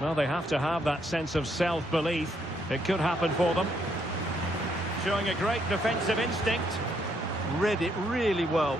Well, they have to have that sense of self-belief. It could happen for them. Showing a great defensive instinct. Read it really well.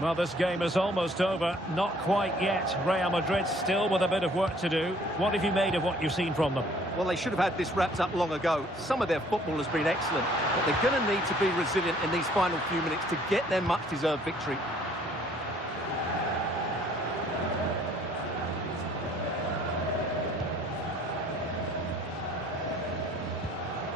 Well, this game is almost over. Not quite yet. Real Madrid still with a bit of work to do. What have you made of what you've seen from them? Well, they should have had this wrapped up long ago. Some of their football has been excellent, but they're going to need to be resilient in these final few minutes to get their much-deserved victory.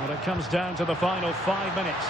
Well, it comes down to the final 5 minutes.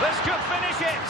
This could finish it.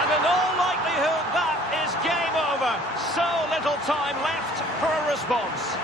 And in all likelihood, that is game over. So little time left for a response.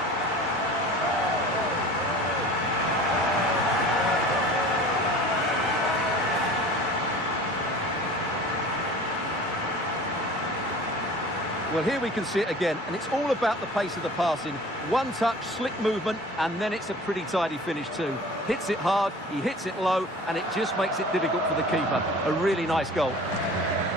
Well, here we can see it again, and it's all about the pace of the passing. One touch, slick movement, and then it's a pretty tidy finish too. Hits it hard, he hits it low, and it just makes it difficult for the keeper. A really nice goal.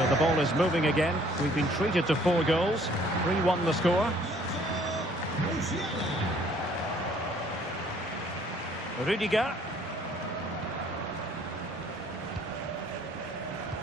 So the ball is moving again. We've been treated to 4 goals. 3-1 the score. Rudiger.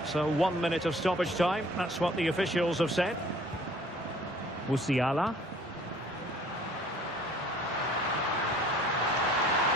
So 1 minute of stoppage time. That's what the officials have said. Musiala.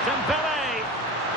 Dembele.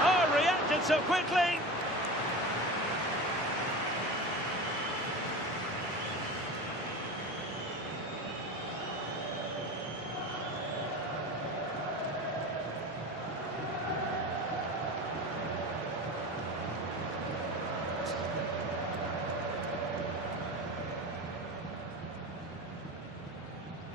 Oh, reacted so quickly.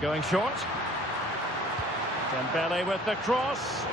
Going short. Dembele with the cross.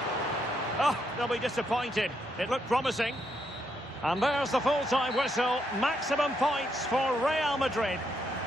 Oh, they'll be disappointed. It looked promising. And there's the full-time whistle. Maximum points for Real Madrid.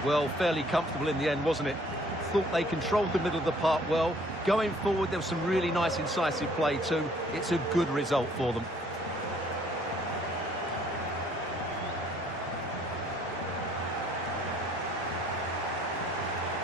Well, fairly comfortable in the end, wasn't it? Thought they controlled the middle of the park well. Going forward, there was some really nice incisive play too. It's a good result for them.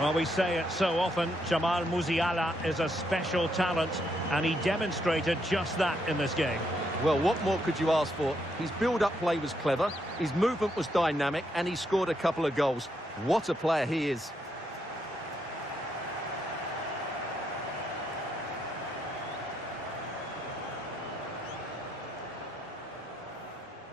Well, we say it so often, Jamal Musiala is a special talent, and he demonstrated just that in this game. Well, what more could you ask for? His build-up play was clever, his movement was dynamic, and he scored a couple of goals. What a player he is.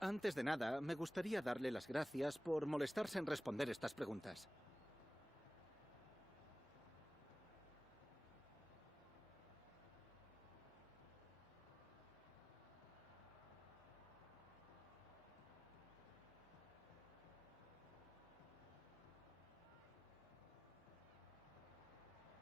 Antes de nada, me gustaría darle las gracias por molestarse en responder estas preguntas.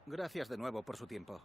Gracias de nuevo por su tiempo.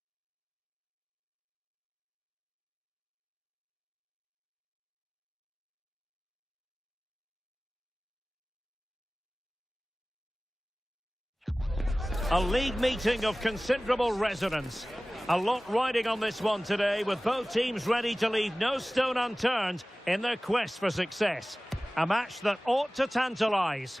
A league meeting of considerable resonance. A lot riding on this one today, with both teams ready to leave no stone unturned in their quest for success. A match that ought to tantalise.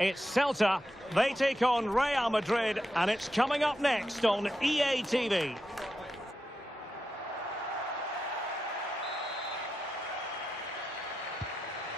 It's Celta, they take on Real Madrid, and it's coming up next on EA TV.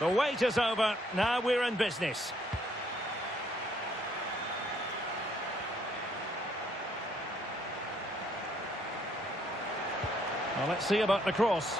The wait is over, now we're in business. Well, let's see about the cross.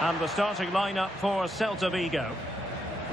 And the starting lineup for Celta Vigo.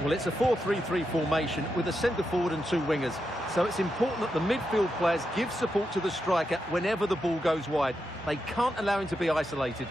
Well, it's a 4-3-3 formation with a centre-forward and two wingers. So it's important that the midfield players give support to the striker whenever the ball goes wide. They can't allow him to be isolated.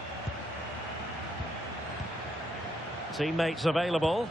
Teammates available.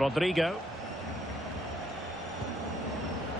Rodrigo.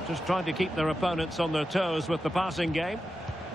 Just trying to keep their opponents on their toes with the passing game.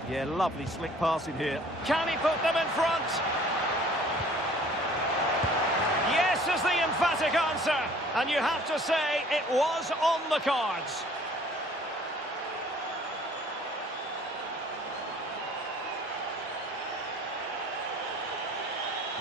Yeah, lovely slick passing here. Can he put them in front? Yes is the emphatic answer. And you have to say it was on the cards.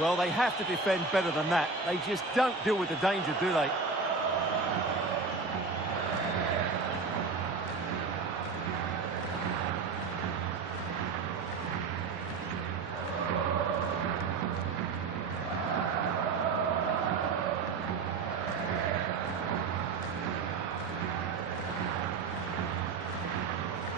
Well, they have to defend better than that. They just don't deal with the danger, do they?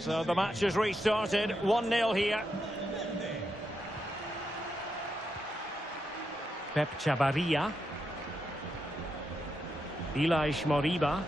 So the match has restarted, 1-0 here. Pep Chavarria. Ilaix Moriba.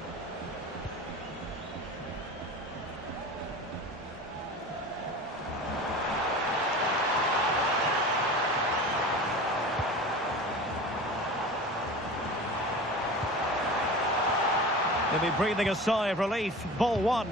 They'll be breathing a sigh of relief. Ball one.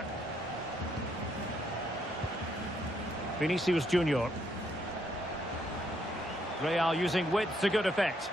Vinicius Junior. Real using width to good effect.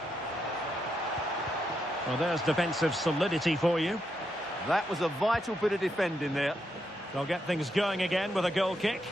Well, there's defensive solidity for you. That was a vital bit of defending there. They'll get things going again with a goal kick.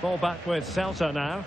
Ball back with Celta now.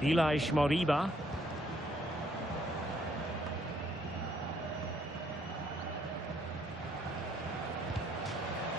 Ilaix Moriba.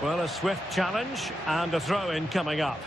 Well, a swift challenge and a throw-in coming up.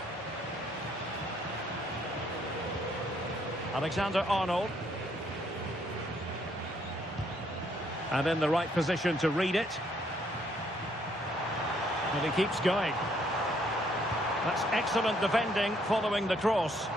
Alexander-Arnold. And in the right position to read it. And he keeps going. That's excellent defending following the cross.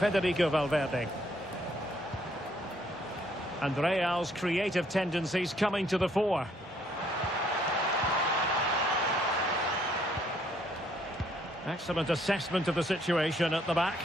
Federico Valverde. And Real's creative tendencies coming to the fore. Excellent assessment of the situation at the back.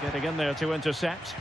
Getting in there to intercept.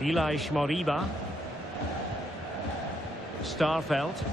Ilaix Moriba. Starfelt.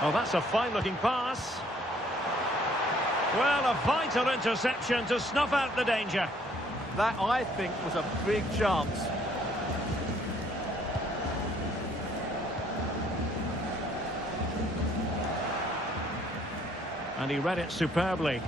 Oh, that's a fine-looking pass. Well, a vital interception to snuff out the danger. That, I think, was a big chance. And he read it superbly.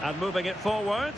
And moving it forward.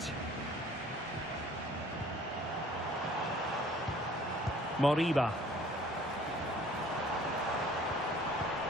Moriba.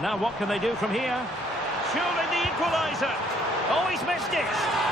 Now what can they do from here? Surely the equaliser. Oh, he's missed it.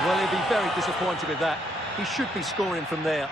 Well, he'll be very disappointed with that. He should be scoring from there.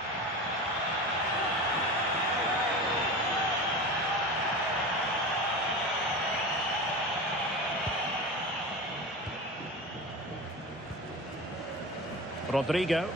Rodrigo.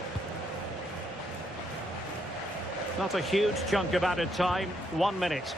Not a huge chunk of added time. 1 minute.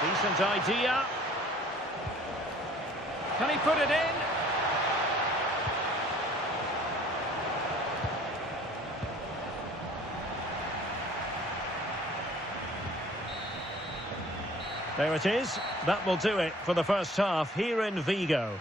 Decent idea. Can he put it in? There it is. That will do it for the first half here in Vigo.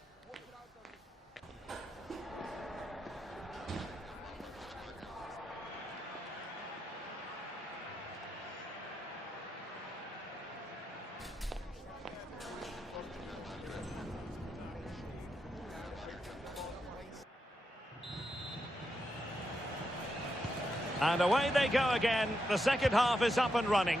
And away they go again. The second half is up and running.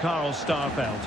Karl Starfelt.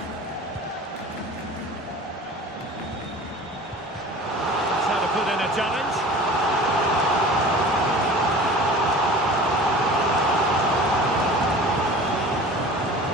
That's how to put in a challenge.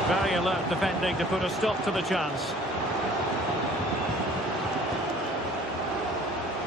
Very alert defending to put a stop to the chance.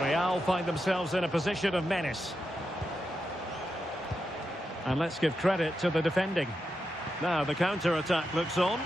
Real find themselves in a position of menace. And let's give credit to the defending. Now the counter-attack looks on.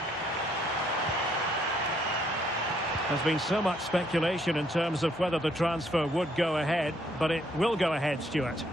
There's been so much speculation in terms of whether the transfer would go ahead, but it will go ahead, Stuart.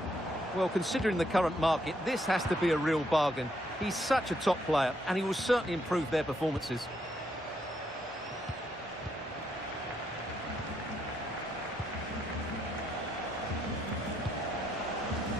Well, considering the current market, this has to be a real bargain. He's such a top player, and he will certainly improve their performances.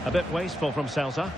A bit wasteful from Celta.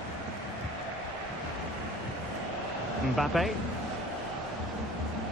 Mbappe.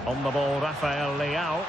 On the ball, Rafael Leao.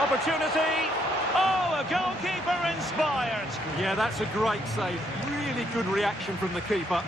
Opportunity. Oh, a goalkeeper inspired. Yeah, that's a great save. Really good reaction from the keeper.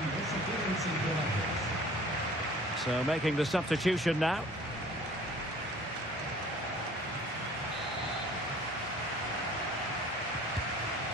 So making the substitution now.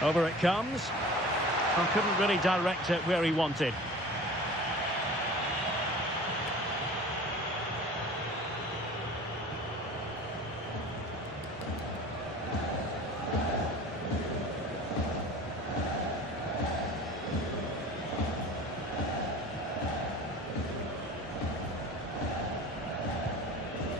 Over it comes. Well, couldn't really direct it where he wanted.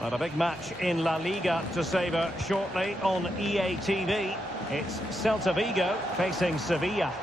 But a big match in La Liga to savour shortly on EA TV. It's Celta Vigo facing Sevilla.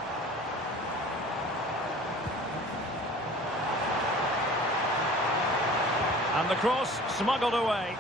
And the cross smuggled away.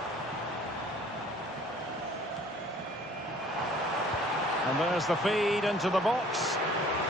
And there's the feed into the box.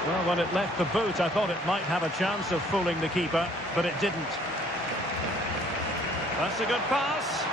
Well, when it left the boot, I thought it might have a chance of fooling the keeper, but it didn't. That's a good pass.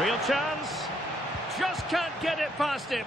Real chance. Just can't get it past him.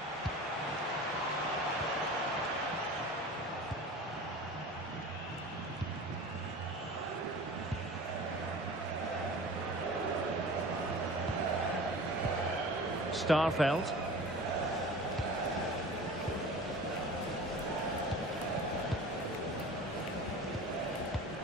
Starfelt.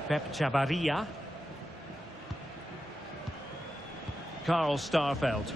Pep Chavarria. Carl Starfelt.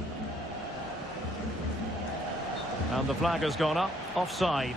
And the flag has gone up, offside.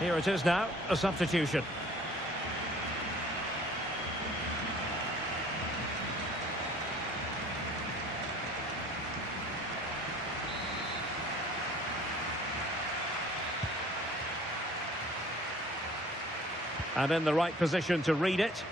Here it is now, a substitution. And in the right position to read it.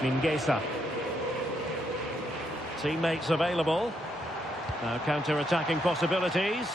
Mingueza. Teammates available. Now counter-attacking possibilities.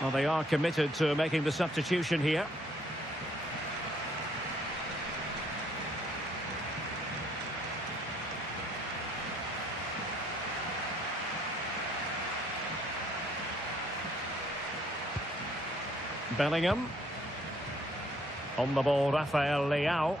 Well, they are committed to making the substitution here. Bellingham. On the ball, Rafael Leao.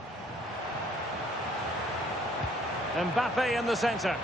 Mbappe in the centre.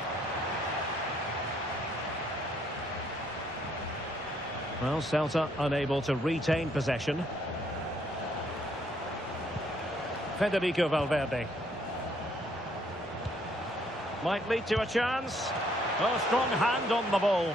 Well, Celta unable to retain possession. Federico Valverde. Might lead to a chance. Oh, strong hand on the ball.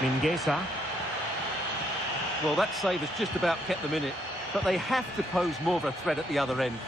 Mingueza. Well, that save has just about kept them in it, but they have to pose more of a threat at the other end.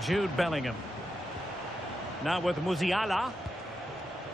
Jude Bellingham. Now with Musiala.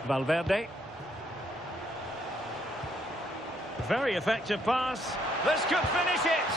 Valverde. Very effective pass. This could finish it.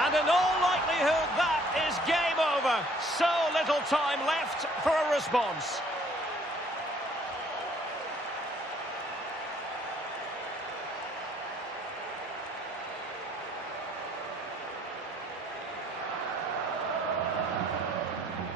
And in all likelihood, that is game over. So little time left for a response.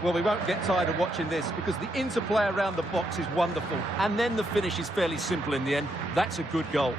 Well, we won't get tired of watching this because the interplay around the box is wonderful. And then the finish is fairly simple in the end. That's a good goal.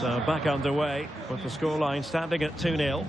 So back underway with the scoreline standing at 2-0.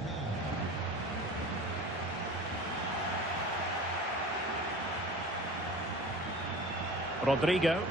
Rodrigo.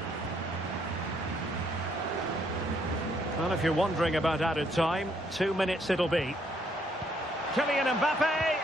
Well, if you're wondering about added time, 2 minutes it'll be. Kylian Mbappe.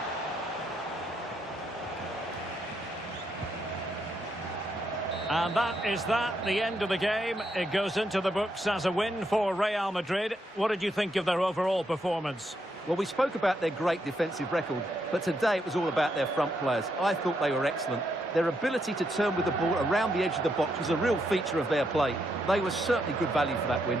And that is the end of the game. It goes into the books as a win for Real Madrid. What did you think of their overall performance? Well, we spoke about their great defensive record, but today it was all about their front players. I thought they were excellent. Their ability to turn with the ball around the edge of the box was a real feature of their play. They were certainly good value for that win.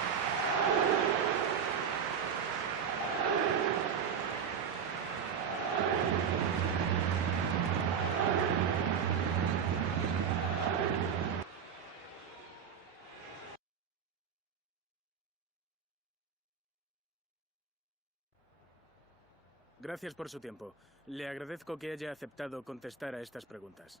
Gracias por su tiempo. Le agradezco que haya aceptado contestar a estas preguntas.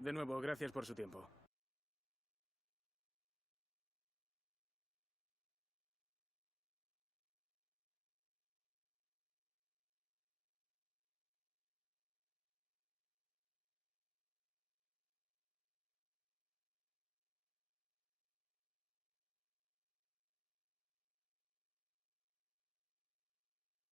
De nuevo, gracias por su tiempo.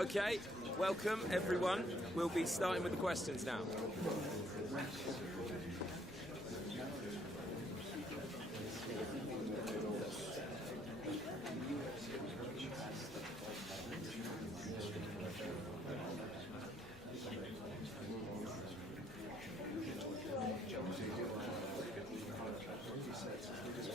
Okay, welcome everyone. We'll be starting with the questions now.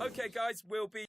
Okay, guys, we'll be...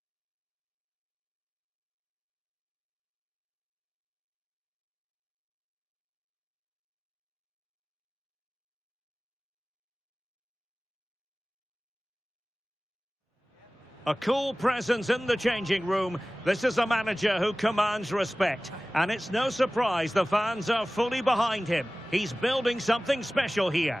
A cool presence in the changing room. This is a manager who commands respect. And it's no surprise the fans are fully behind him. He's building something special here.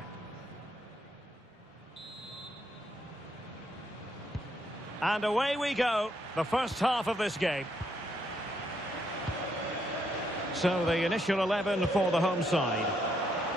And away we go. The first half of this game. So the initial 11 for the home side.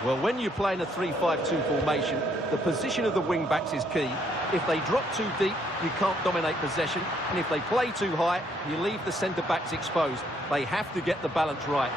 Well, when you play in a 3-5-2 formation, the position of the wing-backs is key. If they drop too deep, you can't dominate possession. And if they play too high, you leave the centre-backs exposed. They have to get the balance right.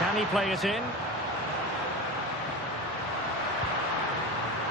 Can he play it in?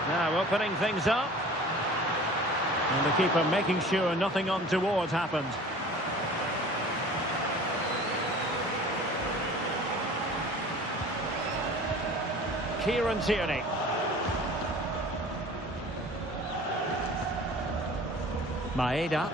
Now opening things up. And the keeper making sure nothing untoward happened. Kieran Tierney. Maeda.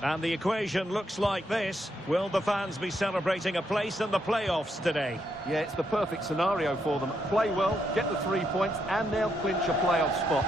And the equation looks like this. Will the fans be celebrating a place in the playoffs today? Yeah, it's the perfect scenario for them. Play well, get the 3 points, and they'll clinch a playoff spot.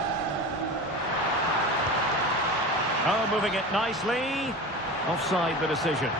Oh, moving it nicely. Offside the decision.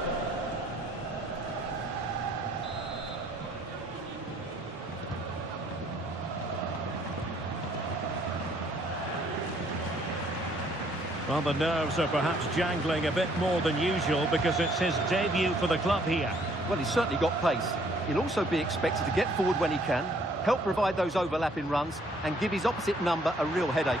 Well, the nerves are perhaps jangling a bit more than usual because it's his debut for the club here. Well, he's certainly got pace. He'll also be expected to get forward when he can, help provide those overlapping runs, and give his opposite number a real headache.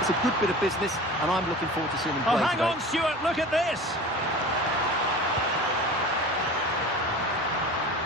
It's a good bit of business, and I'm looking forward to seeing him play today. Hang on, Stuart, look at this!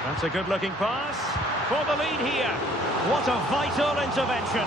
That's a good-looking pass for the lead here. What a vital intervention.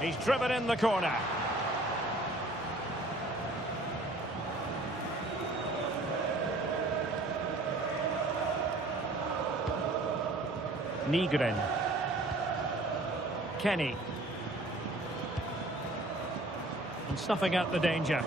He's driven in the corner. Nygren. Kenny. And snuffing out the danger.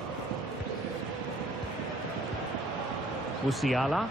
Musiala.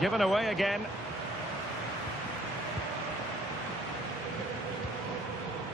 Given away again.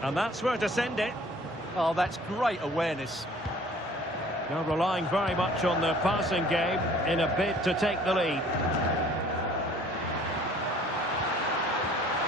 And that's where to send it. Oh, that's great awareness. Now relying very much on the passing game in a bid to take the lead.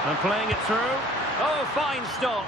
And playing it through. Oh, fine stop.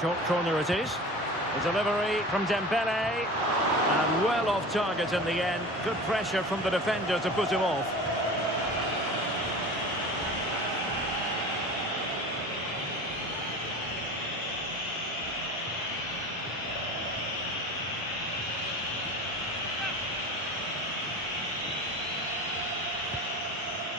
Short corner it is. The delivery from Dembele. And well off target in the end. Good pressure from the defender to put him off.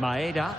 Maeda.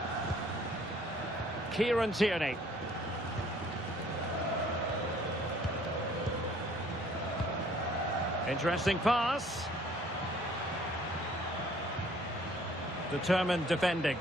Kieran Tierney. Interesting pass. Determined defending.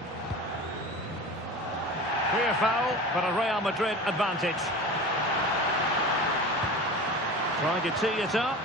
Clear foul, but a Real Madrid advantage. Trying to tee it up.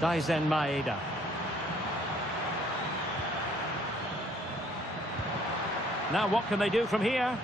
Dyson Maeda. Now what can they do from here?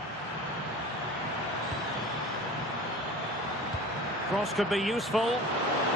Cross could be useful,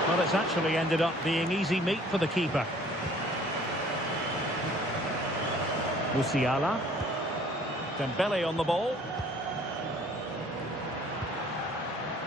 but it's actually ended up being easy meat for the keeper. Musiala. Dembele on the ball.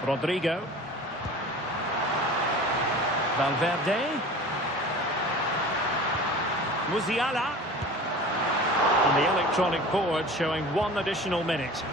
Rodrigo. Valverde. Musiala. And the electronic board showing 1 additional minute.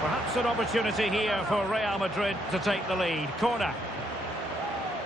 Perhaps an opportunity here for Real Madrid to take the lead. Corner.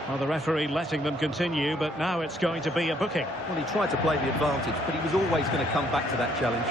Well, the referee letting them continue, but now it's going to be a booking. Well, he tried to play the advantage, but he was always going to come back to that challenge.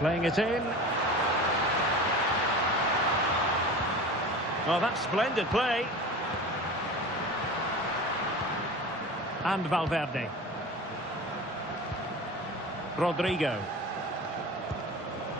Playing it in. Oh, that's splendid play. And Valverde. Rodrigo.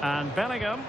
And Bellingham.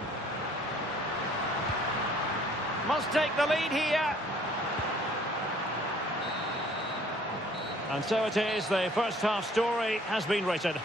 Must take the lead here. And so it is, the first half story has been written.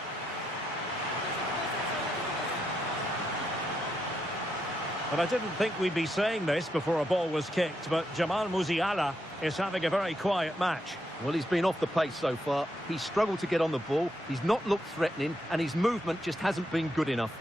But I didn't think we'd be saying this before a ball was kicked, but Jamal Musiala is having a very quiet match. Well, he's been off the pace so far. He's struggled to get on the ball. He's not looked threatening, and his movement just hasn't been good enough.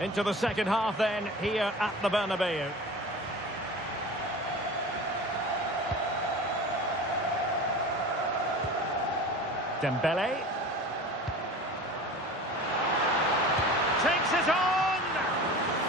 Into the second half then, here at the Bernabeu. Dembele. Takes it on!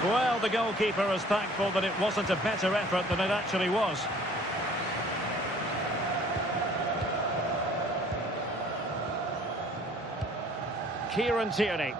Well, the goalkeeper is thankful that it wasn't a better effort than it actually was. Kieran Tierney.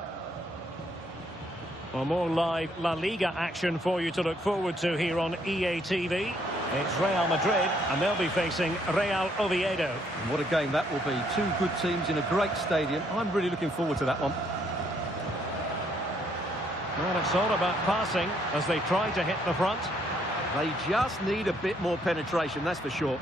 Well, more live La Liga action for you to look forward to here on EA TV. It's Real Madrid, and they'll be facing Real Oviedo. And what a game that will be. Two good teams in a great stadium. I'm really looking forward to that one. Well, it's all about passing as they try to hit the front. They just need a bit more penetration, that's for sure.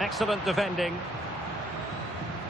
Excellent defending.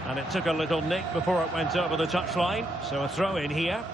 And it took a little nick before it went over the touchline. So a throw in here.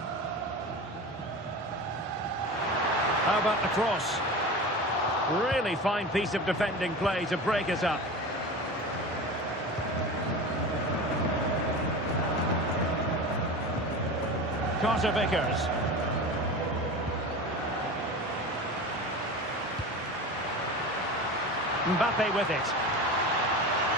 How about the cross? Really fine piece of defending play to break it up. Carter Vickers. Mbappe with it.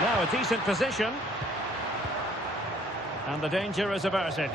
Now a decent position. And the danger is averted.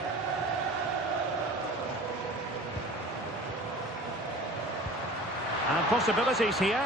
And possibilities here.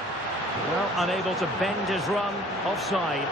Well, unable to bend his run. Offside.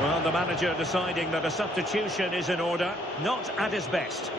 Well, the manager deciding that a substitution is in order. Not at his best.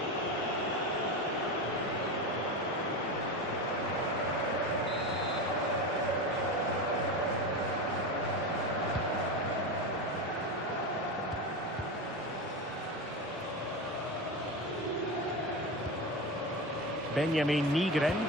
Benjamin Nigren.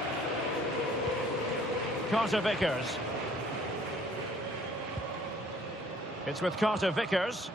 Carter Vickers. It's with Carter Vickers.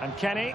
And Kenny.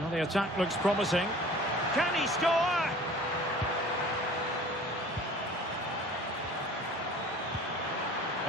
Well, the attack looks promising. Can he score?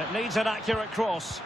It needs an accurate cross.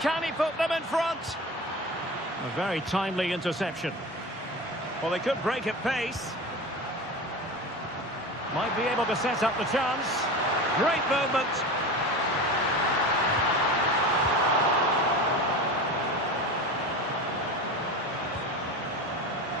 Can he put them in front? A very timely interception. Well, they could break at pace. Might be able to set up the chance. Great movement.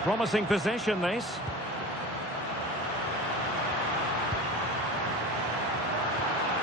Promising possession, this.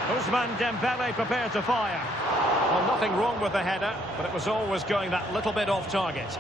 Ousmane Dembele prepared to fire. Well, nothing wrong with the header, but it was always going that little bit off target.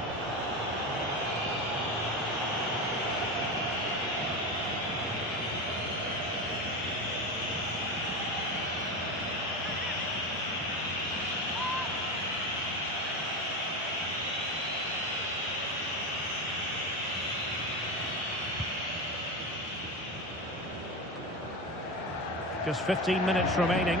Just 15 minutes remaining.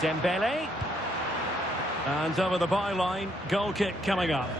Dembele. And over the byline, goal kick coming up.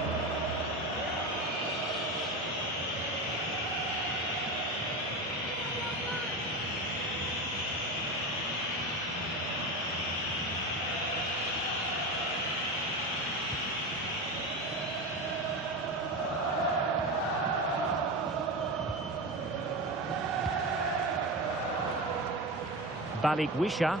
Balikwisha.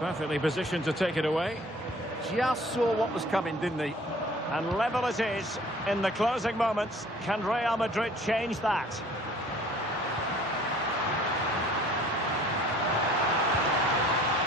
Perfectly positioned to take it away. Just saw what was coming, didn't he? And level it is in the closing moments. Can Real Madrid change that?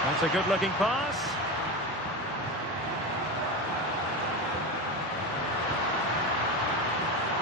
That's a good-looking pass.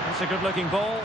That's a good-looking ball.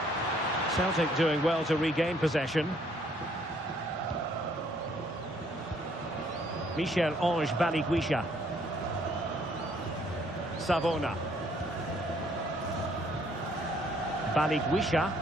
Celtic doing well to regain possession. Michel-Ange Balikwisha. Savona. Balikwisha.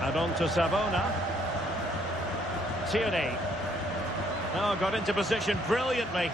And on to Savona. Tierney. Oh, got into position brilliantly.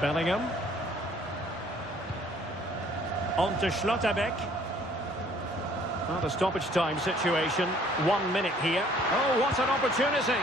Bellingham. On to Schlotterbeck. Well, the stoppage time situation, 1 minute here. Oh, what an opportunity!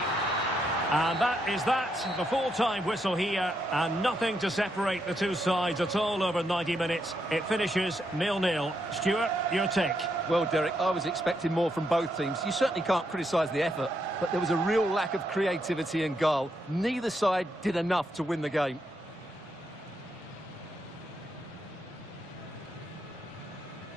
And that is that, the full-time whistle here, and nothing to separate the two sides at all over 90 minutes. It finishes 0-0. Stuart, your take? Well, Derek, I was expecting more from both teams. You certainly can't criticise the effort, but there was a real lack of creativity and goal. Neither side did enough to win the game.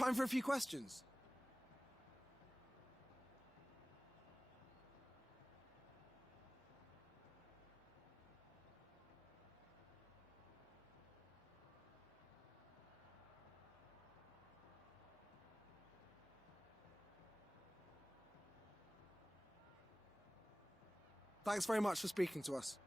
Time for a few questions. Thanks very much for speaking to us.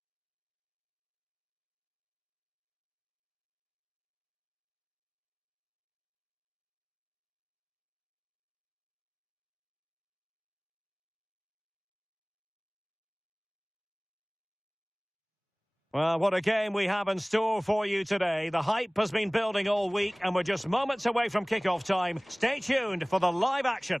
Well, what a game we have in store for you today. The hype has been building all week, and we're just moments away from kickoff time. Stay tuned for the live action.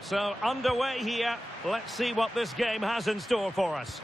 So, underway here. Let's see what this game has in store for us.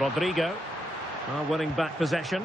Rodrigo, winning back possession.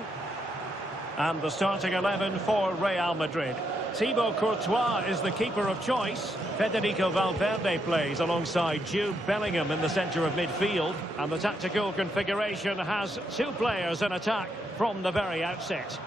And the starting 11 for Real Madrid. Thibaut Courtois is the keeper of choice. Federico Valverde plays alongside Jude Bellingham in the centre of midfield. And the tactical configuration has two players in attack from the very outset.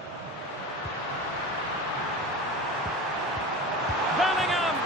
Bellingham!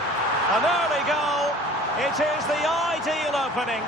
An early goal. It is the ideal opening.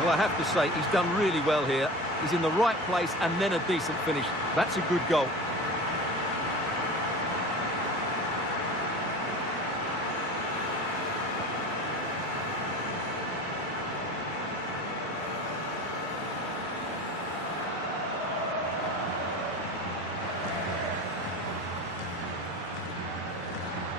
Well, I have to say, he's done really well here. He's in the right place and then a decent finish. That's a good goal.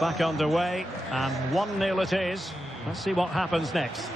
Back underway, and 1-0 it is. Let's see what happens next.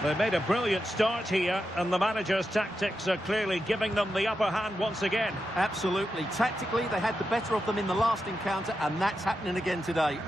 They made a brilliant start here, and the manager's tactics are clearly giving them the upper hand once again. Absolutely. Tactically, they had the better of them in the last encounter, and that's happening again today.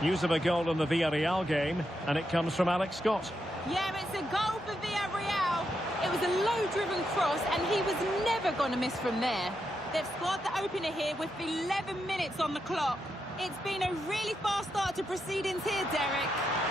News of a goal in the Villarreal game, and it comes from Alex Scott. Yeah, it's a goal for Villarreal. It was a low-driven cross, and he was never going to miss from there. They've scored the opener here with 11 minutes on the clock. It's been a really fast start to proceedings here, Derek.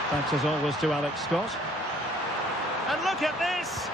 Thanks as always to Alex Scott. And look at this!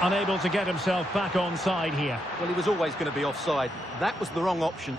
Unable to get himself back onside here. Well, he was always going to be offside. That was the wrong option.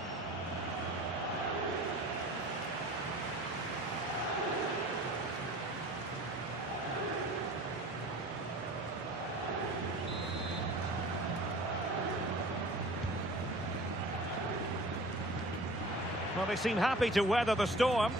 Well, they seem happy to weather the storm.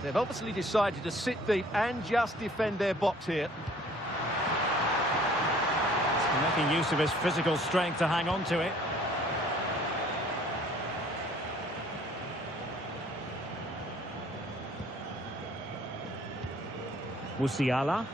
They've obviously decided to sit deep and just defend their box here. Making use of his physical strength to hang on to it. Musiala.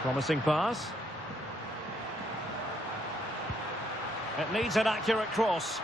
Promising pass. It needs an accurate cross.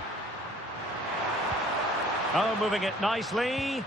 Oh, moving it nicely.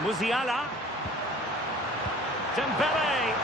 Musiala. Dembele.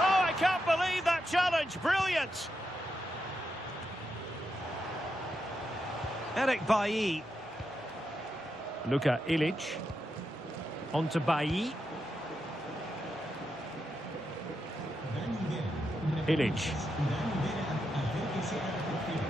Oh, I can't believe that challenge. Brilliant. Eric Bailly. Luka Ilic. On to Bailly. Ilic.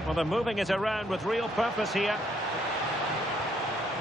Well, they're moving it around with real purpose here.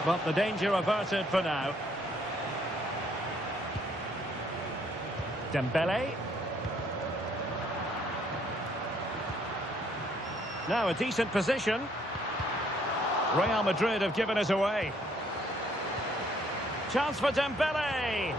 But the danger averted for now. Dembele. Now a decent position. Real Madrid have given it away. Chance for Dembele.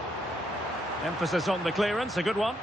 Emphasis on the clearance, a good one.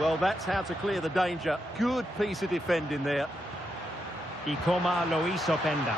Well, that's how to clear the danger. Good piece of defending there. Ikoma Loiso Penda.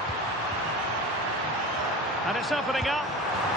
And it's opening up.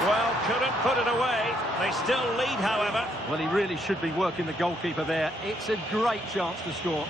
Well, couldn't put it away. They still lead, however. Well, he really should be working the goalkeeper there. It's a great chance to score.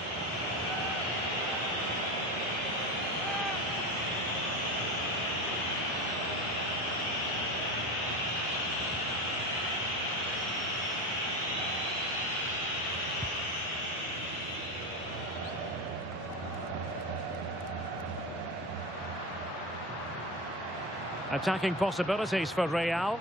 Attacking possibilities for Real.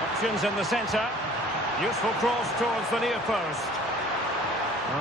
Options in the centre. Useful cross towards the near post.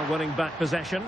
Winning back possession.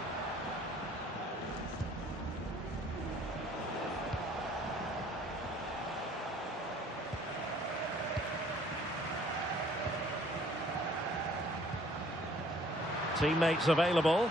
Teammates available.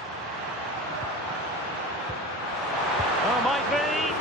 Oh, might be.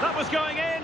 That was going in.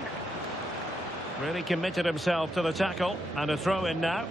Really committed himself to the tackle. And a throw in now.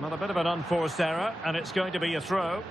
Well, a bit of an unforced error, and it's going to be a throw.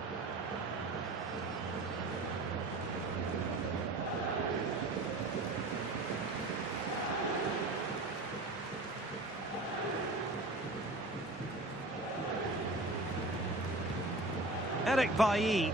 YBTV.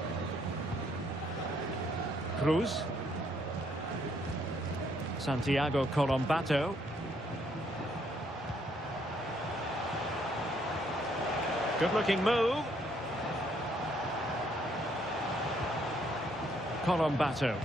Cruz. Santiago Colombato. Good-looking move. Colombato.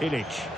Ilic.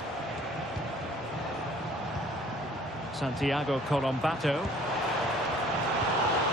Santiago Colombato.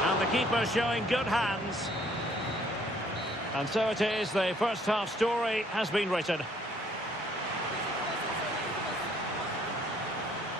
And the keeper showing good hands. And so it is, the first half story has been written.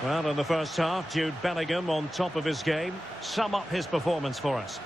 Well, in the first half, Jude Bellingham on top of his game. Sum up his performance for us.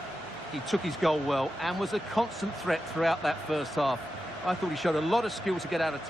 He took his goal well and was a constant threat throughout that first half. I thought he showed a lot of skill to get out of...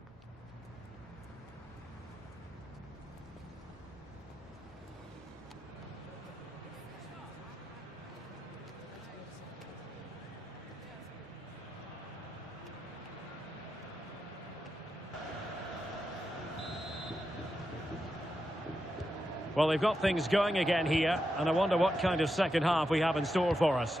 Well, they've got things going again here, and I wonder what kind of second half we have in store for us.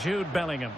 Jude Bellingham.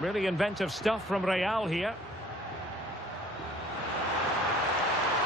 Really inventive stuff from Real here.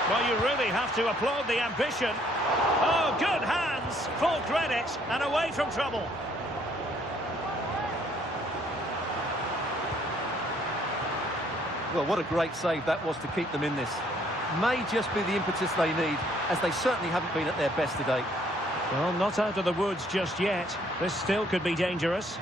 Well, you really have to applaud the ambition. Oh, good hands, full credit, and away from trouble. Well, what a great save that was to keep them in this. May just be the impetus they need, as they certainly haven't been at their best today. Well, not out of the woods just yet. This still could be dangerous.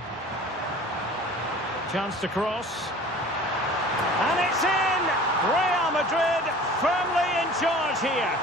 Chance to cross. And it's in! Real Madrid firmly in charge here.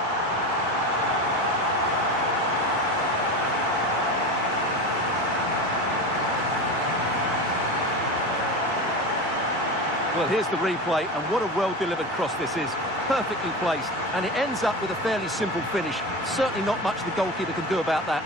Well, here's the replay, and what a well-delivered cross this is. Perfectly placed, and it ends up with a fairly simple finish. Certainly not much the goalkeeper can do about that.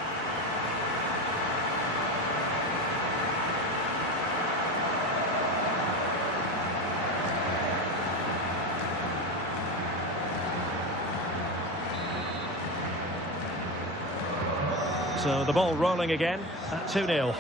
So the ball rolling again at 2-0.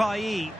YBTV.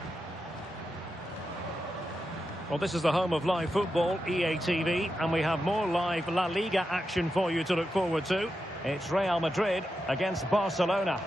Well, this is the home of live football, EA TV, and we have more live La Liga action for you to look forward to. It's Real Madrid against Barcelona.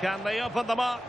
Can they open them up?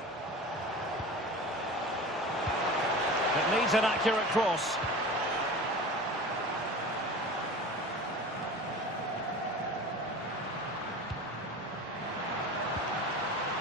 It needs an accurate cross.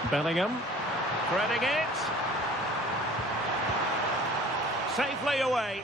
Bellingham, threading it. Safely away.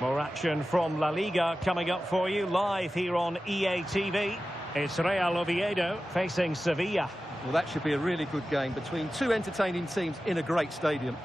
More action from La Liga coming up for you live here on EA TV. It's Real Oviedo facing Sevilla. Well, that should be a really good game between two entertaining teams in a great stadium.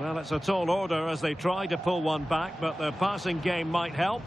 Well, it's a tall order as they try to pull one back, but their passing game might help.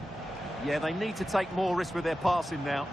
Yeah, they need to take more risk with their passing now.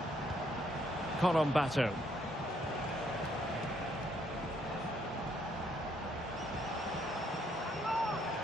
Colombato.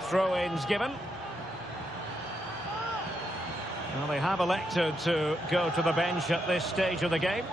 Throw-ins given. Well, they have elected to go to the bench at this stage of the game.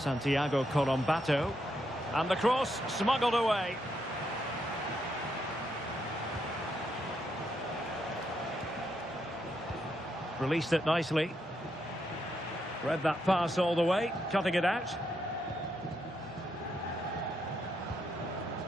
Santiago Colombato. And the cross smuggled away. Released it nicely. Read that pass all the way, cutting it out.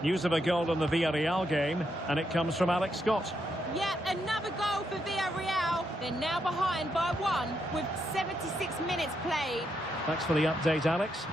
News of a goal in the Villarreal game, and it comes from Alex Scott. Yeah, another goal for Villarreal. They're now behind by 1 with 76 minutes played. Thanks for the update, Alex.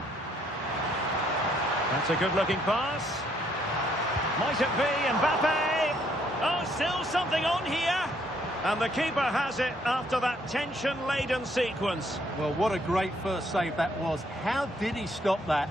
That's a good-looking pass. Might it be Mbappe? Oh, still something on here. And the keeper has it after that tension-laden sequence. Well, what a great first save that was. How did he stop that?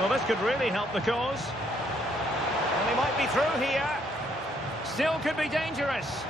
Well, this could really help the cause. Well, he might be through here. Still could be dangerous.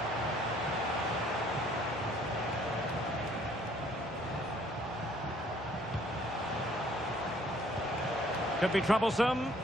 Could be troublesome.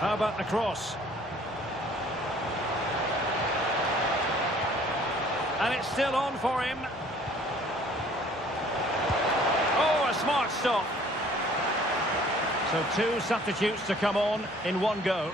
How about the cross? And it's still on for him. Oh, a smart stop. So 2 substitutes to come on in 1 go.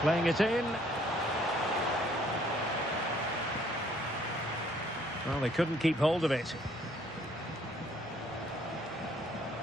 Playing it in. Well, they couldn't keep hold of it.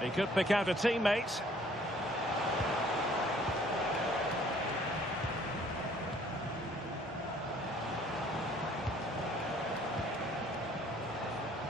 He could pick out a teammate.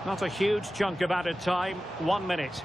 Not a huge chunk of added time, 1 minute.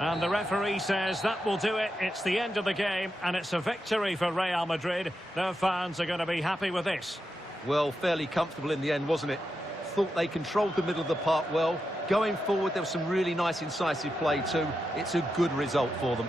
And the referee says that will do it. It's the end of the game, and it's a victory for Real Madrid. Their fans are going to be happy with this. Well, fairly comfortable in the end, wasn't it? Thought they controlled the middle of the park well. Going forward, there was some really nice incisive play too. It's a good result for them.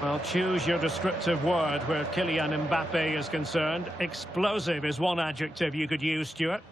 Well, choose your descriptive word where Kylian Mbappe is concerned. Explosive is one adjective you could use, Stuart.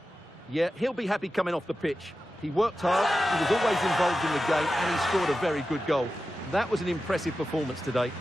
Yeah, he'll be happy coming off the pitch. He worked hard, he was always involved in the game, and he scored a very good goal. That was an impressive performance today.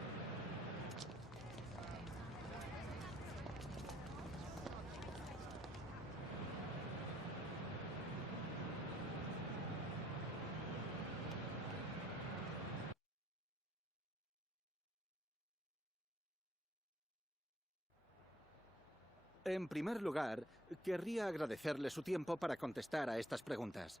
En primer lugar, querría agradecerle su tiempo para contestar a estas preguntas.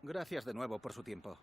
Gracias de nuevo por su tiempo.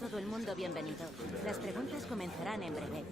todo el mundo bienvenido. Las preguntas comenzarán en breve.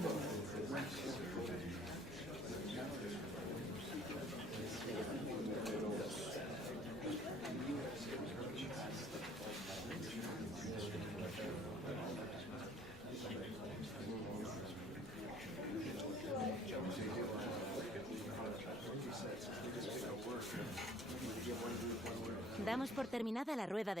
Damos por terminada la rueda de...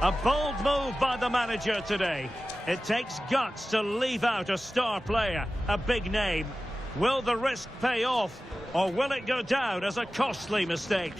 A bold move by the manager today. It takes guts to leave out a star player, a big name. Will the risk pay off, or will it go down as a costly mistake?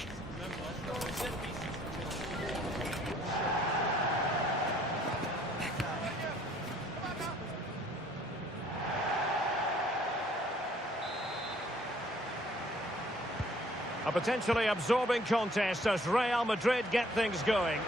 A potentially absorbing contest as Real Madrid get things going.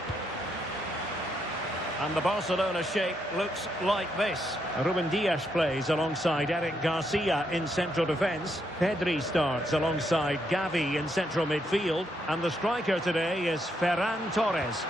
And the Barcelona shape looks like this. Ruben Dias plays alongside Eric Garcia in central defence. Pedri starts alongside Gavi in central midfield. And the striker today is Ferran Torres.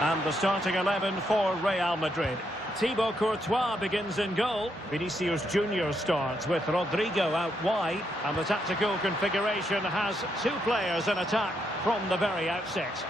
And the starting 11 for Real Madrid. Thibaut Courtois begins in goal. Vinicius Junior starts with Rodrigo out wide. And the tactical configuration has two players in attack from the very outset.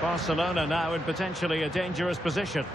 Barcelona now in potentially a dangerous position,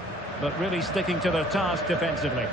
but really sticking to their task defensively.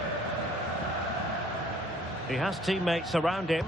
He has teammates around him.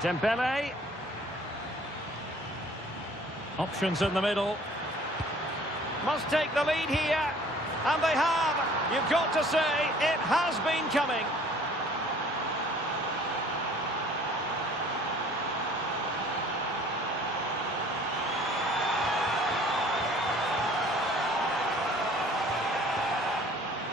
Dembele. Options in the middle. Must take the lead here, and they have. You've got to say, it has been coming.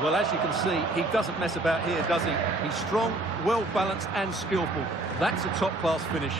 Well, as you can see, he doesn't mess about here, does he? He's strong, well-balanced and skillful. That's a top-class finish.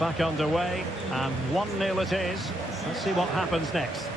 Back underway, and 1-0 it is. Let's see what happens next.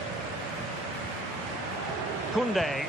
Koundé.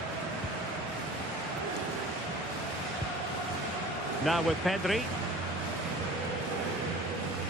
Now with Pedri.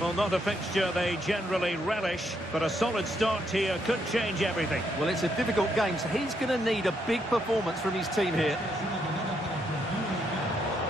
Well, not a fixture they generally relish, but a solid start here could change everything. Well, it's a difficult game, so he's going to need a big performance from his team here.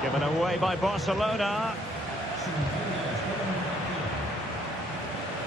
Given away by Barcelona.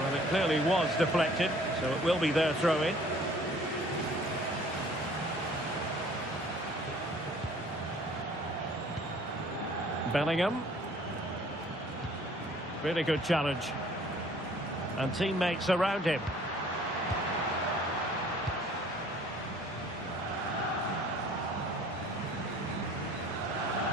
Well, it clearly was deflected, so it will be their throw-in. Bellingham. Really good challenge. And teammates around him.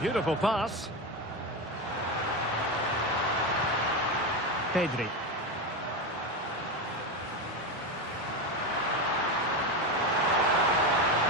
Beautiful pass. Pedri.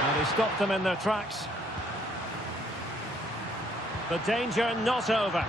And he stopped them in their tracks. The danger not over.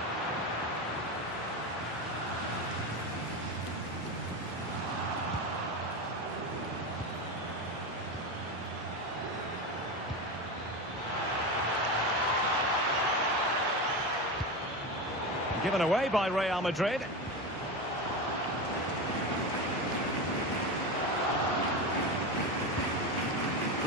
given away by Real Madrid.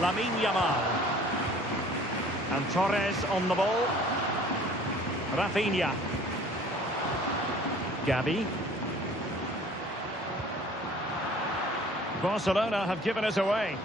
Lamine Yamal. And Torres on the ball. Rafinha. Gavi. Barcelona have given us away.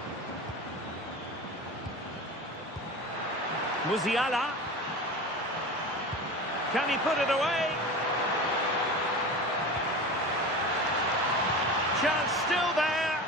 Musiala. Can he put it away? Chance still there.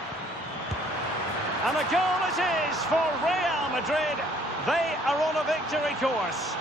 And a goal it is for Real Madrid. They are on a victory course.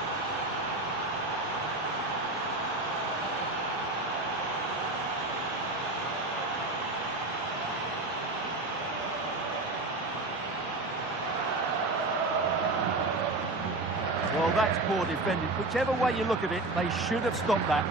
Well, that's poor defending. Whichever way you look at it, they should have stopped that.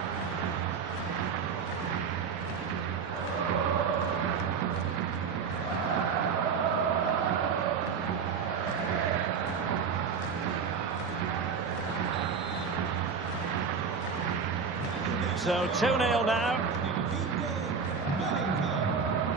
So 2-0 now.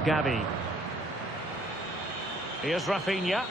Gavi. Here's Rafinha.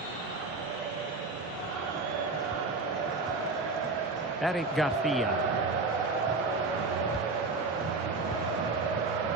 Eric Garcia.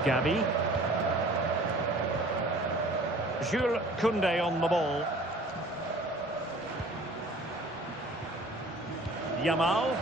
Gavi. Jules Koundé on the ball. Yamal.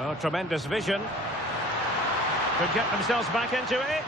Oh, tremendous vision. Could get themselves back into it.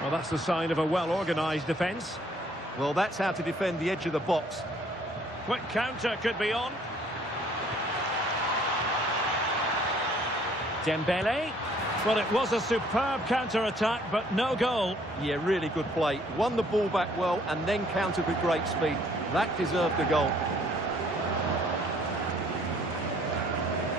Well, that's the sign of a well-organised defence. Well, that's how to defend the edge of the box. Quick counter could be on. Dembele. Well, it was a superb counter-attack, but no goal. Yeah, really good play. Won the ball back well and then countered with great speed. That deserved a goal.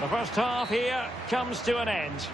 The first half here comes to an end.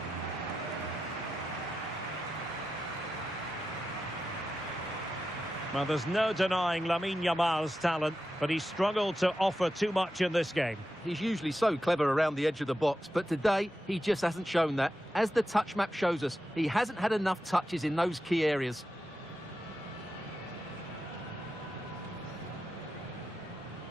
Well, there's no denying Lamine Yamal's talent, but he struggled to offer too much in this game. He's usually so clever around the edge of the box, but today he just hasn't shown that. As the touch map shows us, he hasn't had enough touches in those key areas.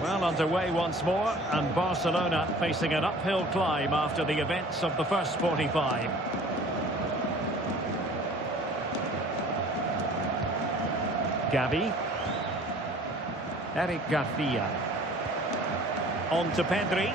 Well, underway once more, and Barcelona facing an uphill climb after the events of the first 45. Gavi. Eric Garcia. On to Pedri.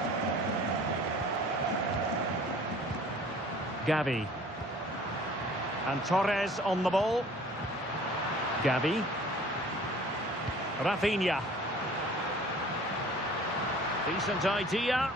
Gavi. And Torres on the ball. Gavi. Rafinha. Decent idea.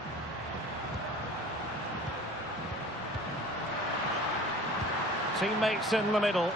Teammates in the middle.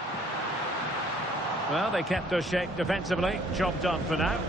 Well, they kept their shape defensively. Job done for now.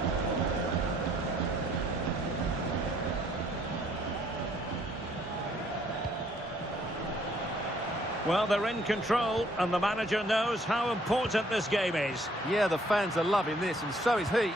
Well, they're in control, and the manager knows how important this game is. Yeah, the fans are loving this, and so is he.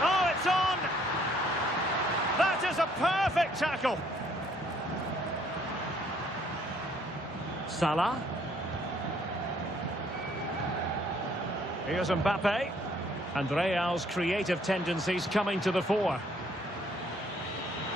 Oh, it's on! That is a perfect tackle. Salah. Here's Mbappe. And Real's creative tendencies coming to the fore.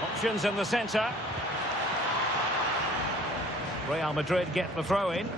Options in the centre. Real Madrid get the throw in.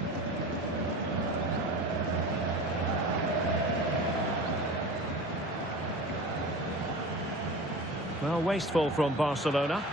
Well, wasteful from Barcelona.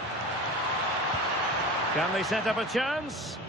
Can they set up a chance?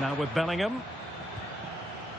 Now with Bellingham.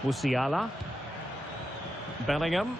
Musiala. Bellingham.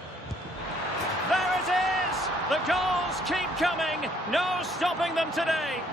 There it is! The goals keep coming. No stopping them today.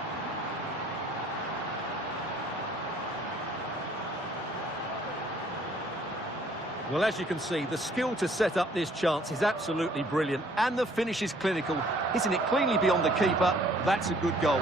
Well, as you can see, the skill to set up this chance is absolutely brilliant. And the finish is clinical. Hitting it cleanly beyond the keeper. That's a good goal.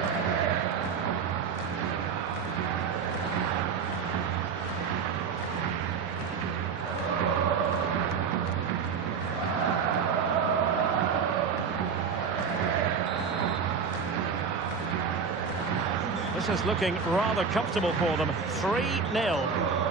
This is looking rather comfortable for them. 3-0.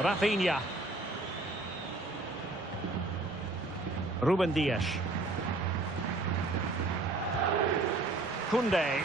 Rafinha. Ruben Dias. Koundé.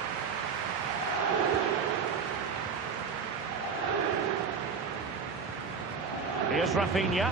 Here's Rafinha.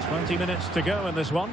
Twenty minutes to go in this one.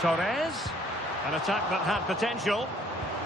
Torres. An attack that had potential.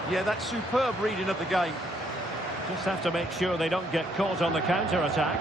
Yeah, that's superb reading of the game. Just have to make sure they don't get caught on the counter-attack.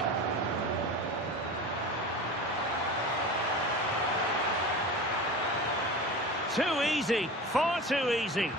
Too easy. Far too easy.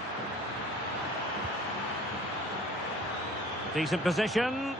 Decent position.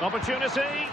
Opportunity.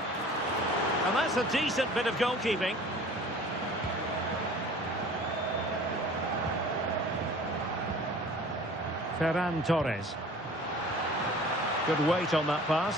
And that's a decent bit of goalkeeping. Ferran Torres. Good weight on that pass.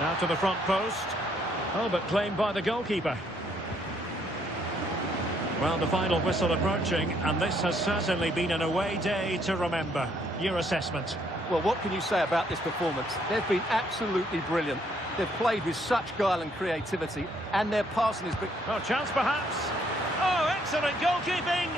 Now to the front post. Oh, but claimed by the goalkeeper. Well, the final whistle approaching, and this has certainly been an away day to remember. Your assessment? Well, what can you say about this performance? They've been absolutely brilliant. They've played with such guile and creativity, and their passing has been... Oh, chance perhaps. Oh, excellent goalkeeping!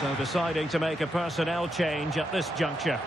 So deciding to make a personnel change at this juncture.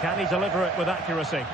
Can he deliver it with accuracy?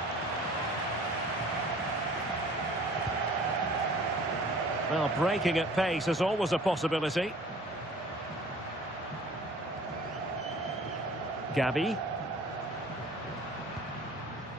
Well, breaking at pace is always a possibility. Gavi.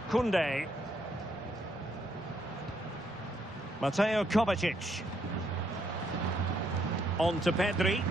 Koundé. Mateo Kovacic. On to Pedri.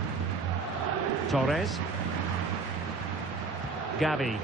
Torres. Gavi.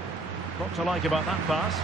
What to like about that pass?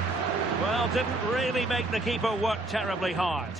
Well, didn't really make the keeper work terribly hard.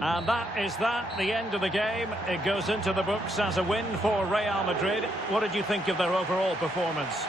And that is the end of the game. It goes into the books as a win for Real Madrid. What did you think of their overall performance?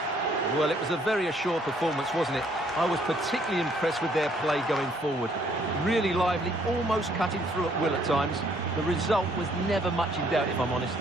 Well, it was a very assured performance, wasn't it? I was particularly impressed with their play going forward. Really lively, almost cutting through at will at times. The result was never much in doubt, if I'm honest.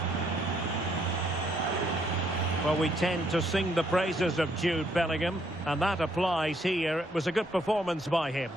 Well, we tend to sing the praises of Jude Bellingham, and that applies here. It was a good performance by him.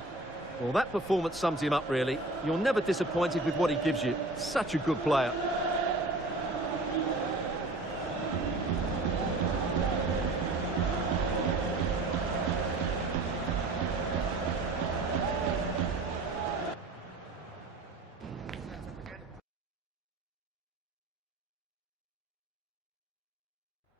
Well, that performance sums him up, really. You're never disappointed with what he gives you. Such a good player.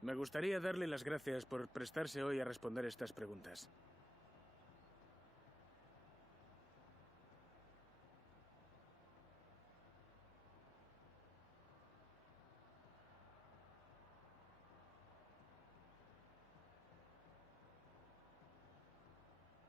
Me gustaría darle las gracias por prestarse hoy a responder estas preguntas.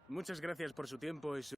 Muchas gracias por su tiempo y su...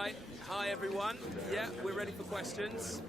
Right, hi everyone. Yeah, we're ready for questions.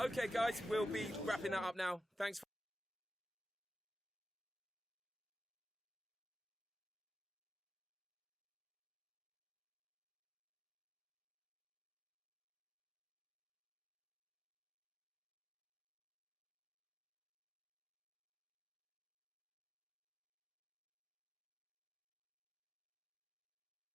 Okay guys, we'll be wrapping that up now. Thanks for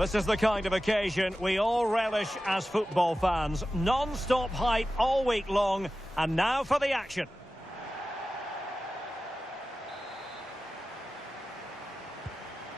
This is the kind of occasion we all relish as football fans. Non-stop hype all week long, and now for the action.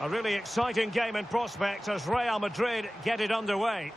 A really exciting game in prospect as Real Madrid get it underway.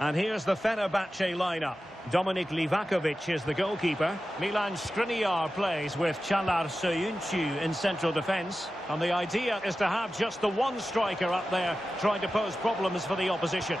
And here's the Fenerbahçe lineup. Dominik Livakovic is the goalkeeper. Milan Skriniar plays with Çağlar Söyüncü in central defence. And the idea is to have just the one striker up there trying to pose problems for the opposition.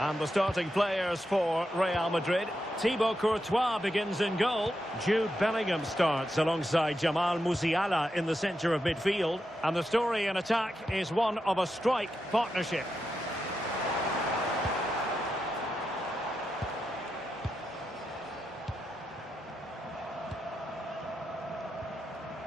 And the starting players for Real Madrid. Thibaut Courtois begins in goal. Jude Bellingham starts alongside Jamal Musiala in the centre of midfield. And the story in attack is one of a strike partnership.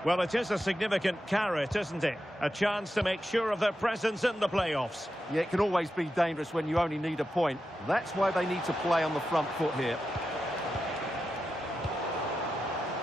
Well, it is a significant carrot, isn't it? A chance to make sure of their presence in the playoffs. Yeah, it can always be dangerous when you only need a point. That's why they need to play on the front foot here.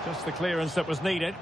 Just the clearance that was needed.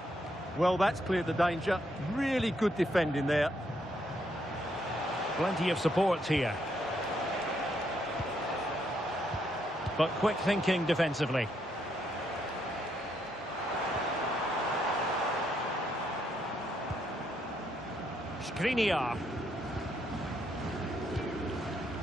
Well, that's cleared the danger. Really good defending there. Plenty of support here. But quick thinking defensively. Skriniar.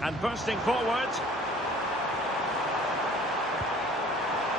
And bursting forward.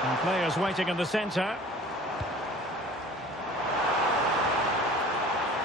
And players waiting in the centre.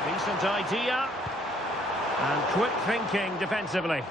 Decent idea. And quick thinking defensively.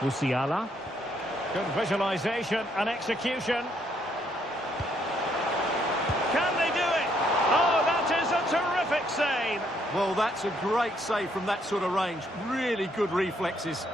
Musiala. Good visualisation and execution. Can they do it? Oh, that is a terrific save. Well, that's a great save from that sort of range. Really good reflexes.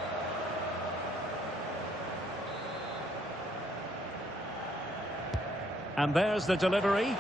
And there's the delivery.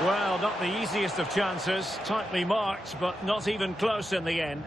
Well, not the easiest of chances. Tightly marked, but not even close in the end.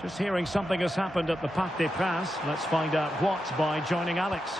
Just hearing something has happened at the Parc des Princes. Let's find out what by joining Alex.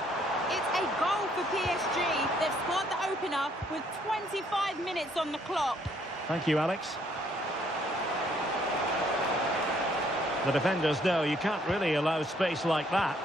It's a goal for PSG. They've scored the opener with 25 minutes on the clock. Thank you, Alex. The defenders know you can't really allow space like that.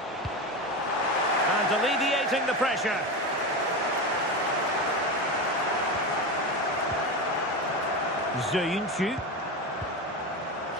And alleviating the pressure. Zeyuncu.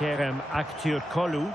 Kerem Aktürkoğlu.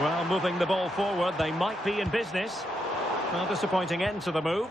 Well, moving the ball forward, they might be in business. A disappointing end to the move.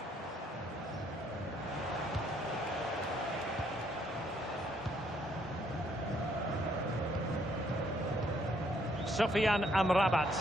Sofian Amrabat.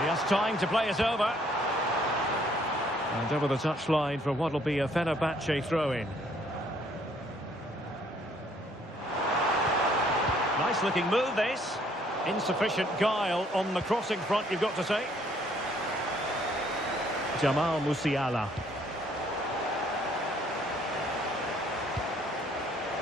He has time to play it over. And over the touchline for what will be a Fenerbahçe throw-in. Nice looking move this. Insufficient guile on the crossing front, you've got to say. Jamal Musiala.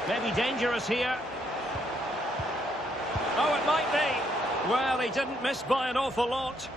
Maybe dangerous here. Oh, it might be. Well, he didn't miss by an awful lot.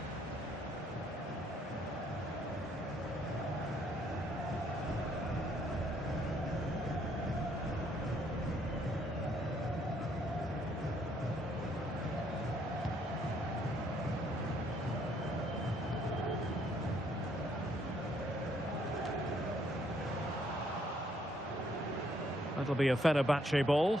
That'll be a Fenerbahçe ball.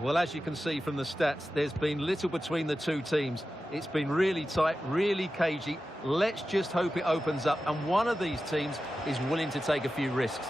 Well, as you can see from the stats, there's been little between the two teams. It's been really tight, really cagey. Let's just hope it opens up, and one of these teams is willing to take a few risks.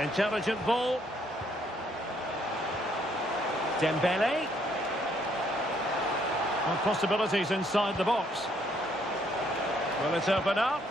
Intelligent ball. Dembele. And possibilities inside the box. Will it open up?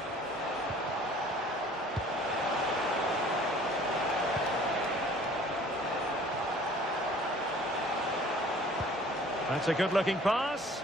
That's a good-looking pass.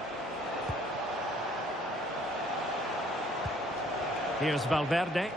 Here's Valverde.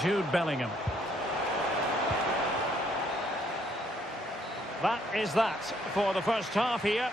Jude Bellingham. That is that for the first half here.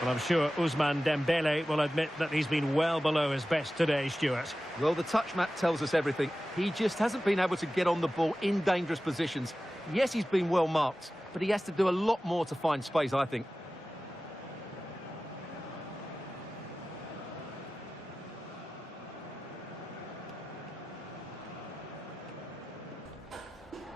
Well, I'm sure Ousmane Dembele will admit that he's been well below his best today, Stuart. Well, the touch map tells us everything. He just hasn't been able to get on the ball in dangerous positions. Yes, he's been well marked, but he has to do a lot more to find space, I think.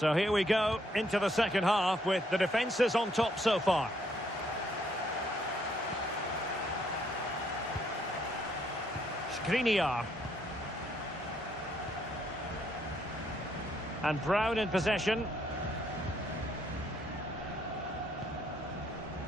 So here we go into the second half with the defences on top so far. Skriniar. And Brown in possession.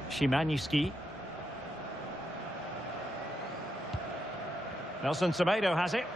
Szymański. Nelson Semedo has it.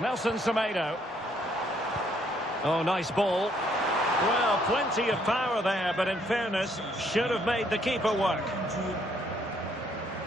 Nelson Semedo. Oh, nice ball. Well, plenty of power there, but in fairness, should have made the keeper work.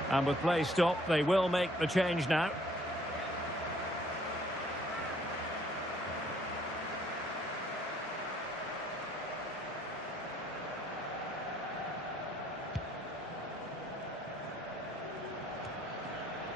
And with play stopped, they will make the change now.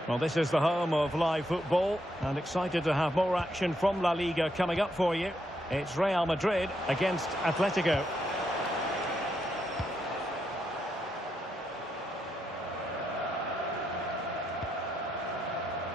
Well, this is the home of live football, and excited to have more action from La Liga coming up for you. It's Real Madrid against Atlético.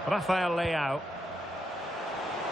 Rafael Leao.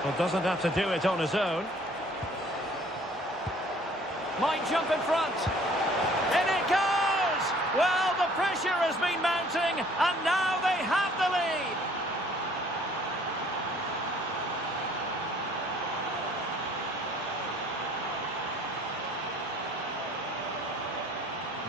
Well, doesn't have to do it on his own. Might jump in front. In it goes! Well, the pressure has been mounting, and now they have the lead.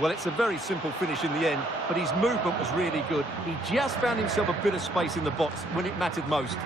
Well, it's a very simple finish in the end, but his movement was really good. He just found himself a bit of space in the box when it mattered most.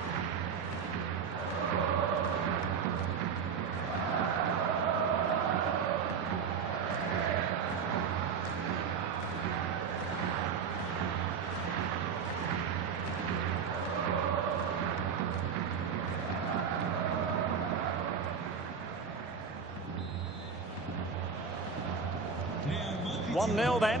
One 0 then.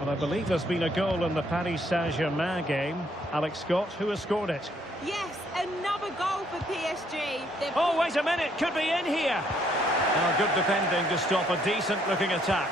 And I believe there's been a goal in the Paris Saint-Germain game. Alex Scott, who has scored it? Yes, another goal for PSG. Oh, wait a minute, could be in here. Oh, good defending to stop a decent-looking attack.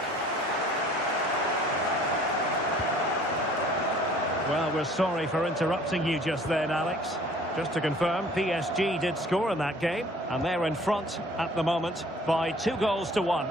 Well, we're sorry for interrupting you just then, Alex. Just to confirm, PSG did score in that game, and they're in front at the moment by 2-1.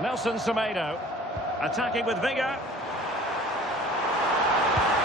Nelson Semedo, attacking with vigour.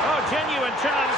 Oh, genuine chance,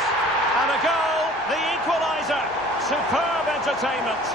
and a goal, the equaliser. Superb entertainment.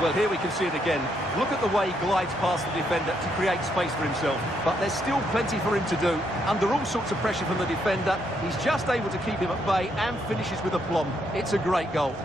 Well, here we can see it again. Look at the way he glides past the defender to create space for himself. But there's still plenty for him to do. Under all sorts of pressure from the defender, he's just able to keep him at bay and finishes with aplomb. It's a great goal.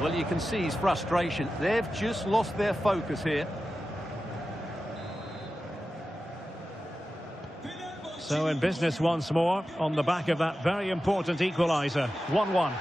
Well, you can see his frustration. They've just lost their focus here. So in business once more, on the back of that very important equaliser. 1-1.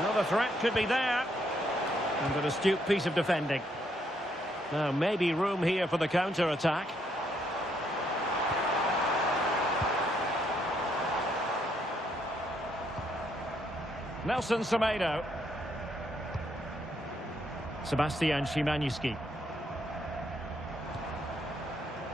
Well, the threat could be there. And an astute piece of defending. Now, maybe room here for the counter-attack. Nelson Semedo. Sebastian Szymanski.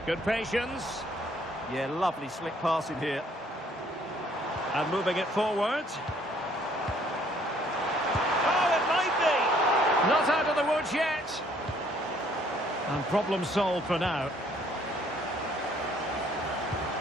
Good patience. Yeah, lovely slick passing here. And moving it forward. Not out of the woods yet. And problem solved for now.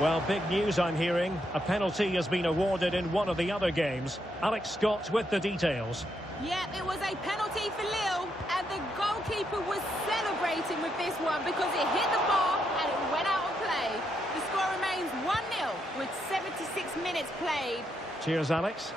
Well, big news I'm hearing. A penalty has been awarded in one of the other games. Alex Scott with the details. Yeah, it was a penalty for Lille. And the goalkeeper was celebrating with this one because it hit the bar and it went out of play. The score remains 1-0 with 76 minutes played. Cheers, Alex.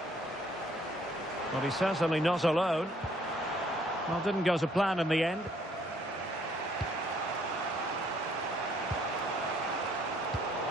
Well, he's certainly not alone. Well, didn't go to plan in the end.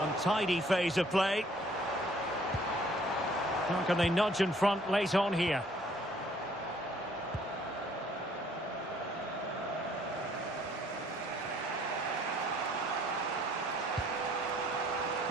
Untidy phase of play. How can they nudge in front late on here?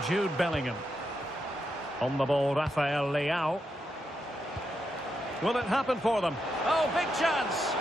Jude Bellingham. On the ball, Rafael Leao. Will it happen for them? Oh, big chance!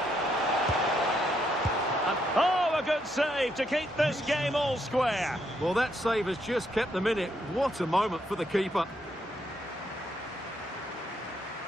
Oh, a good save to keep this game all square. Well, that save has just kept them in it. What a moment for the keeper.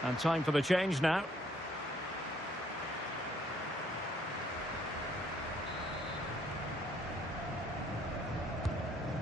And time for the change now.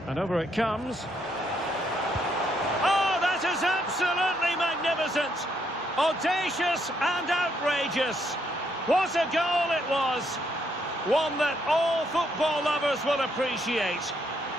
And over it comes. Oh, that is absolutely magnificent! Audacious and outrageous. What a goal it was! One that all football lovers will appreciate.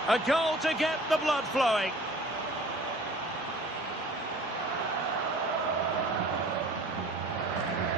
A goal to get the blood flowing.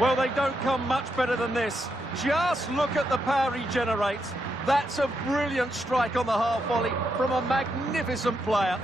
Well, they don't come much better than this. Just look at the power he generates. That's a brilliant strike on the half volley from a magnificent player.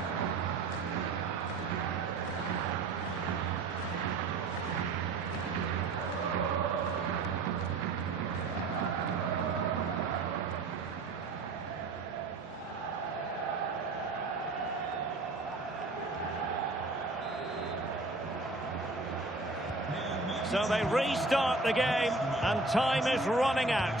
So they restart the game, and time is running out.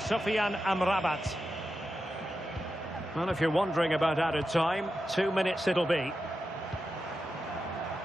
Sufyan Amrabat. Well, if you're wondering about added time, 2 minutes it'll be.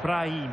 Brahim.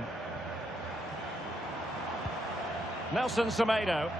Nelson Semedo.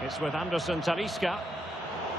It's with Anderson Talisca.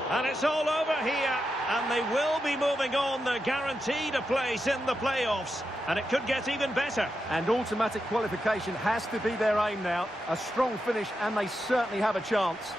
And it's all over here, and they will be moving on. They're guaranteed a place in the playoffs, and it could get even better. And automatic qualification has to be their aim now. A strong finish, and they certainly have a chance.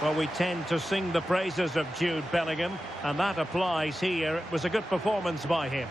Well, we tend to sing the praises of Jude Bellingham, and that applies here. It was a good performance by him.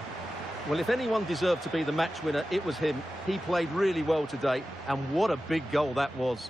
Well, if anyone deserved to be the match winner, it was him. He played really well today, and what a big goal that was.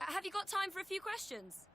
Have you got time for a few questions?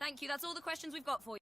Thank you. That's all the questions we've got for you.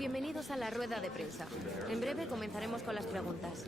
Bienvenidos a la rueda de prensa. En breve comenzaremos con las preguntas.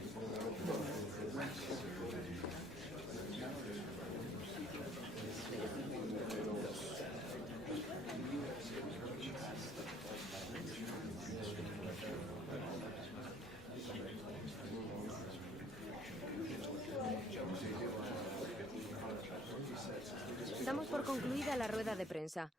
Damos por concluida la rueda de prensa.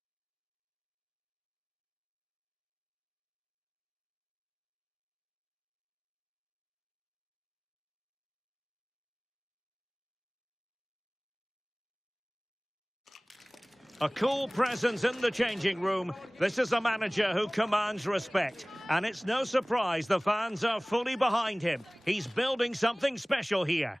A cool presence in the changing room. This is a manager who commands respect. And it's no surprise the fans are fully behind him. He's building something special here.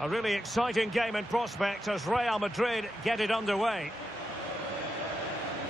A really exciting game in prospect as Real Madrid get it underway.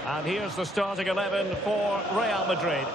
And here's the starting 11 for Real Madrid.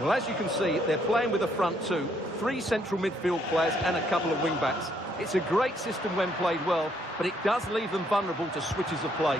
Well, as you can see, they're playing with a front two, 3 central midfield players and a couple of wing-backs. It's a great system when played well, but it does leave them vulnerable to switches of play.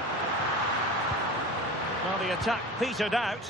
Well, the attack petered out.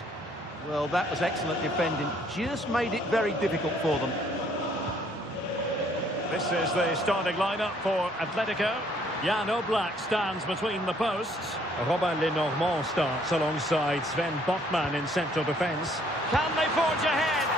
Well, that was excellent defending. Just made it very difficult for them. This is the starting lineup for Atlético. Jan Oblak stands between the posts. Robin Lenormand starts alongside Sven Botman in central defence. Can they forge ahead?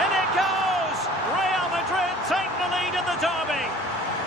In it goes! Real Madrid take the lead in the derby.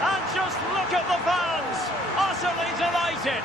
And just look at the fans, utterly delighted.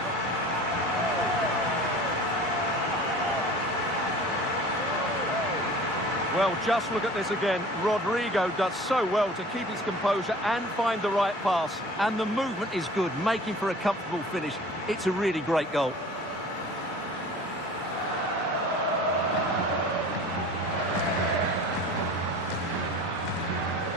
Well, just look at this again. Rodrigo does so well to keep his composure and find the right pass. And the movement is good, making for a comfortable finish. It's a really great goal.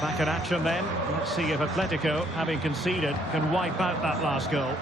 Back in action then. Let's see if Atlético, having conceded, can wipe out that last goal.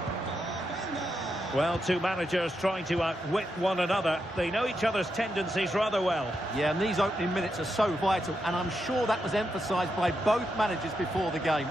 Well, two managers trying to outwit one another. They know each other's tendencies rather well. Yeah, and these opening minutes are so vital, and I'm sure that was emphasised by both managers before the game.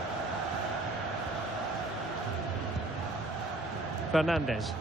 Fernandez.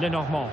Lenormand.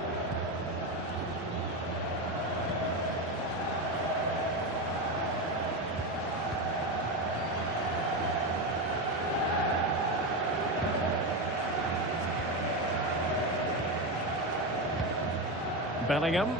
Bellingham.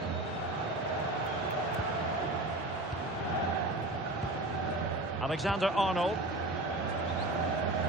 Alexander-Arnold.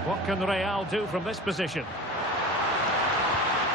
What can Real do from this position?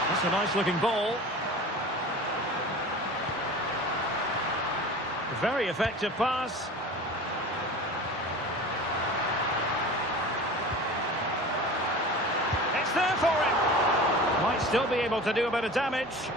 That's a nice-looking ball. Very effective pass. It's there for him. Might still be able to do a bit of damage.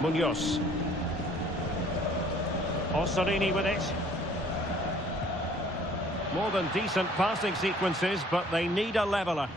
Munoz. Ossorini with it. More than decent passing sequences, but they need a leveller.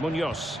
Munoz.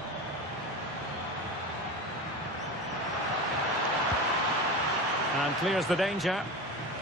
And clears the danger.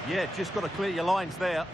Yeah, just got to clear your lines there.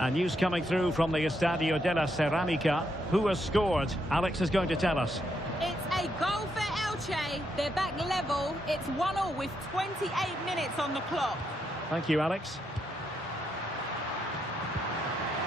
And news coming through from the Estadio de la Ceramica. Who has scored? Alex is going to tell us. It's a goal for Elche. They're back level. It's 1-1 with 28 minutes on the clock. Thank you, Alex.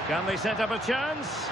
Can they set up a chance?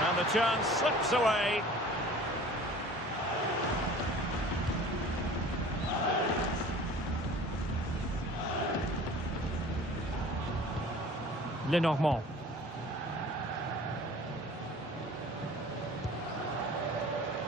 And the chance slips away. Lenormand.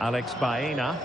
Alex Baena.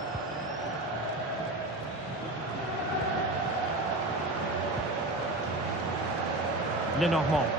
Lenormand.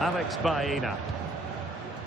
Alex Baena.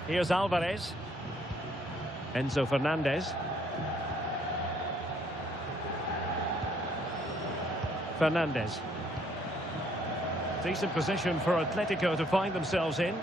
Here's Alvarez. Enzo Fernandez. Fernandez. Decent position for Atlético to find themselves in.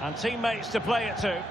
And teammates to play it to.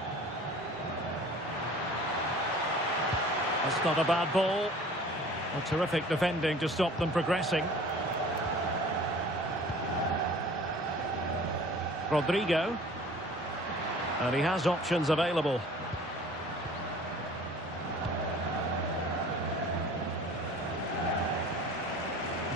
That's not a bad ball. A terrific defending to stop them progressing. Rodrigo. And he has options available.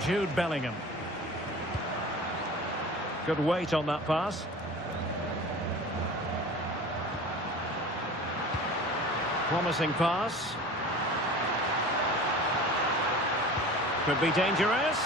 Jude Bellingham. Good weight on that pass. Promising pass. Could be dangerous.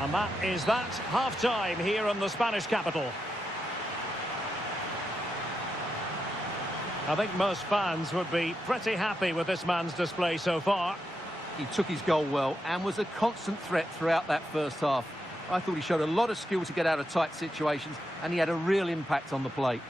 And that is that. Half-time here in the Spanish capital. I think most fans would be pretty happy with this man's display so far. He took his goal well and was a constant threat throughout that first half. I thought he showed a lot of skill to get out of tight situations, and he had a real impact on the plate.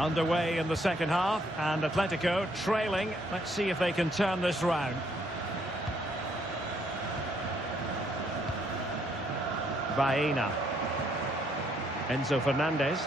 Underway in the second half, and Atlético trailing. Let's see if they can turn this round. Baena. Enzo Fernandez.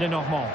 Lenormand.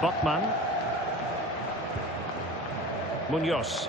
Botman. Munoz.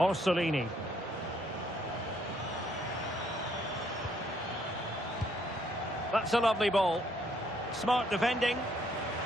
Orsolini. That's a lovely ball. Smart defending.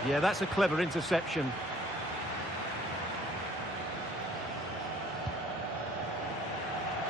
Yeah, that's a clever interception.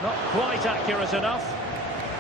Not quite accurate enough.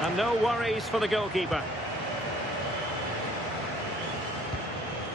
And no worries for the goalkeeper.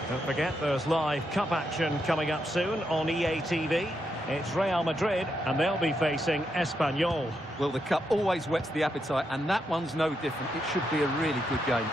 Don't forget, there's live cup action coming up soon on EA TV. It's Real Madrid, and they'll be facing Espanyol. Well, the cup always whets the appetite, and that one's no different. It should be a really good game.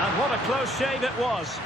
And what a close shave it was.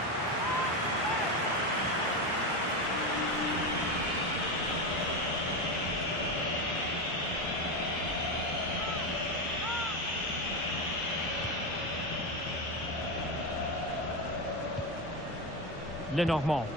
Lenormand.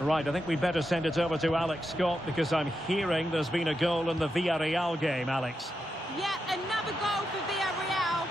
Right, I think we'd better send it over to Alex Scott, because I'm hearing there's been a goal in the Villarreal game, Alex. Yeah, another goal for Villarreal.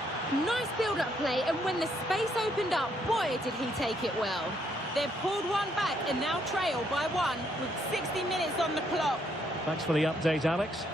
Nice build-up play, and when the space opened up, boy, did he take it well. They've pulled one back and now trail by one with 60 minutes on the clock. Thanks for the update, Alex.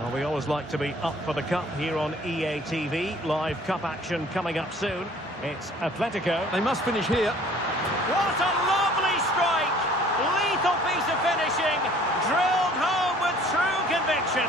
Well, we always like to be up for the cup here on EA TV. Live cup action coming up soon. It's Atlético. They must finish here. What a lovely strike! Lethal piece of finishing. Drilled home with true conviction.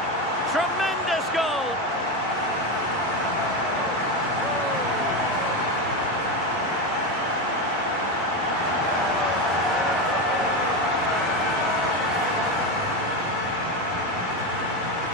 Tremendous goal.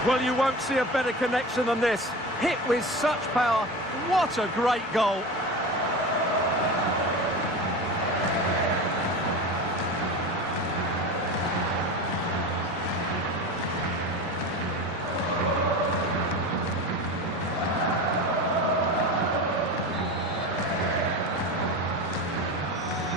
Well, you won't see a better connection than this. Hit with such power. What a great goal.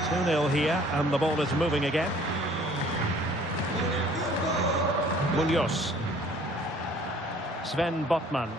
Two-nil here, and the ball is moving again. Munoz. Sven Botman.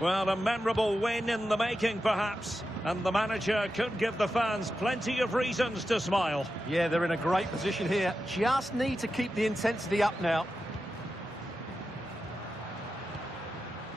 Well, a memorable win in the making, perhaps. And the manager could give the fans plenty of reasons to smile. Yeah, they're in a great position here. Just need to keep the intensity up now.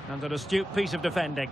And an astute piece of defending.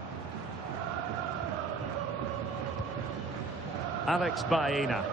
Alex Baena.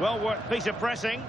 Well-worked piece of pressing.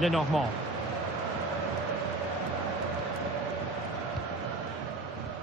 Lenormand.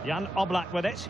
Jan Oblak with it.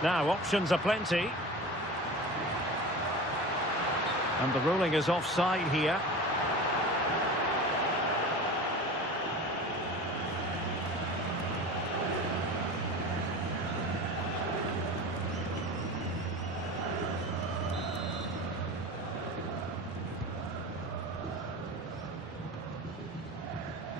Now, options are plenty. And the ruling is offside here.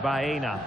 Baena.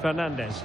Fernandez.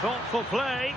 Thoughtful play.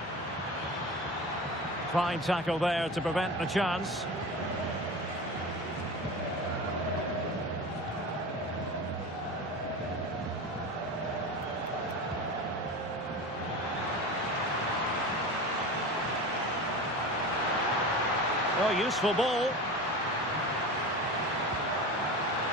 Fine tackle there to prevent the chance. Oh, useful ball.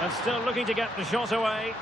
And still looking to get the shot away.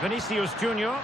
Vinicius Junior.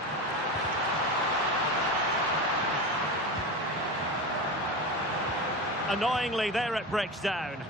annoyingly, there it breaks down.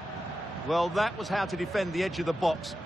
Well, that was how to defend the edge of the box.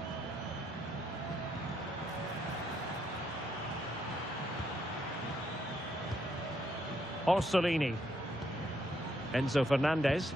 Orsolini. Enzo Fernandez.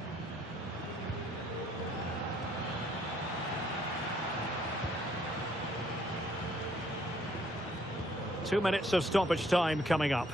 Two minutes of stoppage time coming up.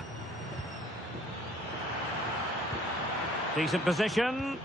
Decent position.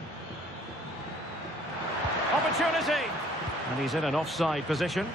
Opportunity. And he's in an offside position.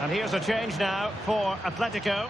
And here's a change now for Atlético.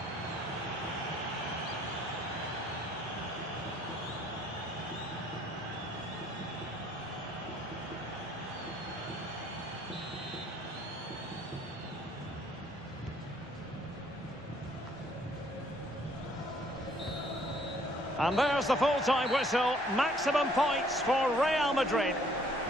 And there's the full-time whistle. Maximum points for Real Madrid.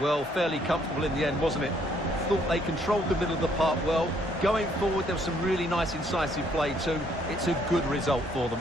Well, fairly comfortable in the end, wasn't it? Thought they controlled the middle of the park well. Going forward, there was some really nice incisive play too. It's a good result for them.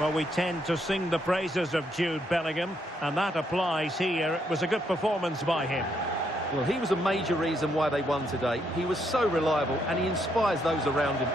Well, we tend to sing the praises of Jude Bellingham, and that applies here. It was a good performance by him. Well, he was a major reason why they won today. He was so reliable, and he inspires those around him.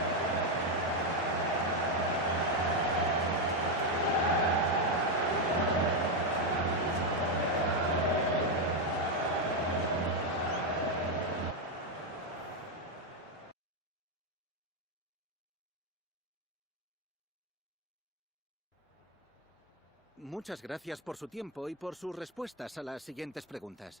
Muchas gracias por su tiempo y por sus respuestas a las siguientes preguntas.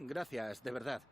Gracias, de verdad.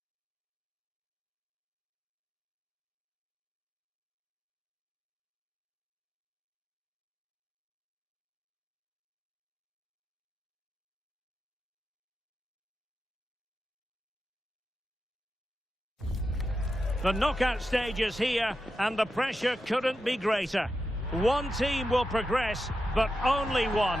The knockout stage is here, and the pressure couldn't be greater. One team will progress, but only one.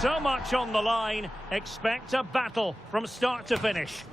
So much on the line. Expect a battle from start to finish.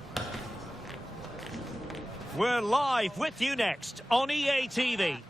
We're live with you next on EA TV.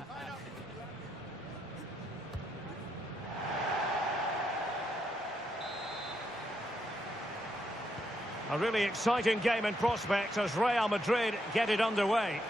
A really exciting game in prospect as Real Madrid get it underway.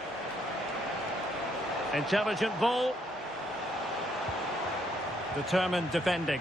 Intelligent ball. Determined defending.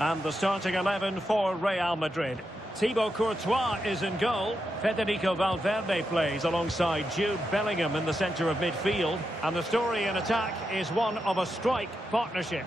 And the starting 11 for Real Madrid. Thibaut Courtois is in goal. Federico Valverde plays alongside Jude Bellingham in the centre of midfield. And the story in attack is one of a strike partnership.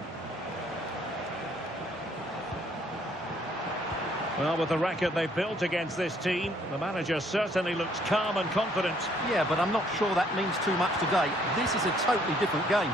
Well, with the record they've built against this team, the manager certainly looks calm and confident. Yeah, but I'm not sure that means too much today. This is a totally different game.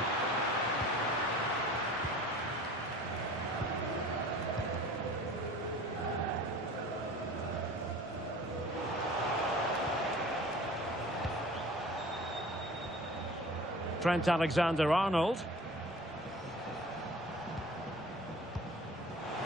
Trent Alexander-Arnold.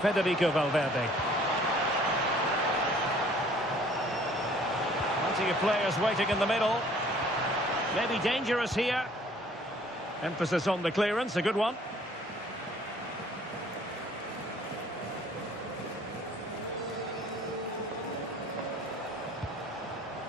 Federico Valverde. Plenty of players waiting in the middle. Maybe dangerous here. Emphasis on the clearance, a good one.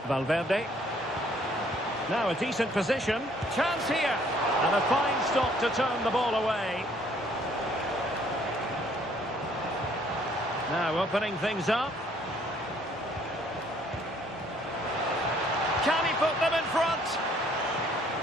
Valverde. Now a decent position. Chance here. And a fine stop to turn the ball away. Now opening things up. Can he put them in front?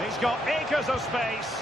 He's got acres of space.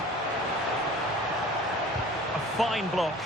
A fine block.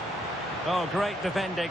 Oh, great defending.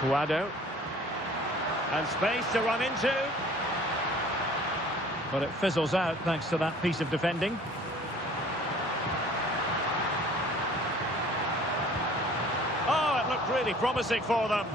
Guado. And space to run into. But it fizzles out thanks to that piece of defending. Oh, it looked really promising for them.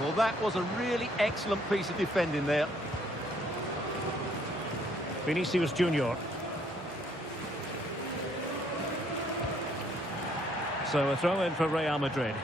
Well, that was a really excellent piece of defending there. Vinicius Junior. So a throw in for Real Madrid.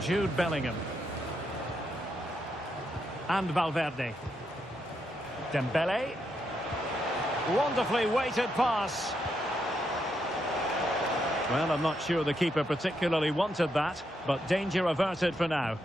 Jude Bellingham. And Valverde. Dembele. Wonderfully weighted pass. Well, I'm not sure the keeper particularly wanted that, but danger averted for now.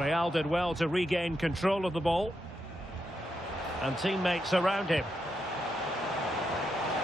Real did well to regain control of the ball. And teammates around him.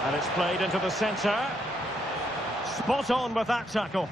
And it's played into the centre. Spot on with that tackle.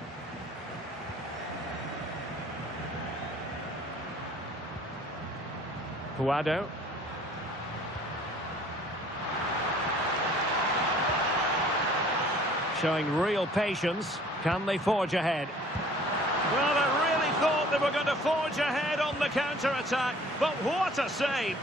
Guado. Showing real patience. Can they forge ahead? Well, I really thought they were going to forge ahead on the counter-attack. But what a save!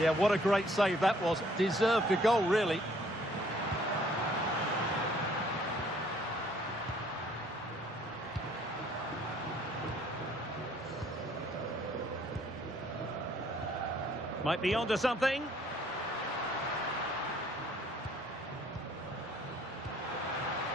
Yeah, what a great save that was. Deserved a goal, really. Might be onto something.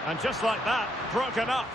And just like that, broken up.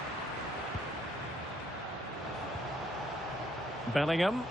Bellingham.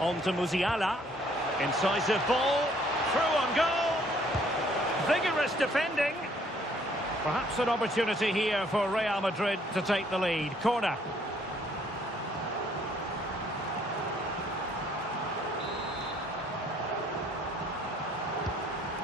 On to Musiala. Incisive ball. Through on goal. Vigorous defending. Perhaps an opportunity here for Real Madrid to take the lead. Corner.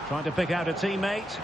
Trying to pick out a teammate.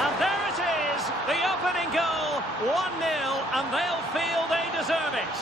And there it is, the opening goal, 1-0, and they'll feel they deserve it.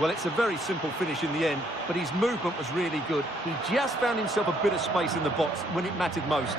Well, it's a very simple finish in the end, but his movement was really good. He just found himself a bit of space in the box when it mattered most.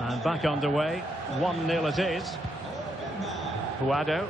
And back underway, 1-0 it is. Puado.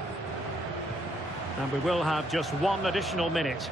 And we will have just one additional minute.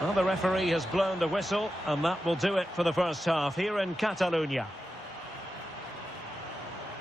Well, the referee has blown the whistle, and that will do it for the first half here in Catalonia.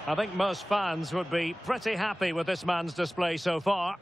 I think most fans would be pretty happy with this man's display so far.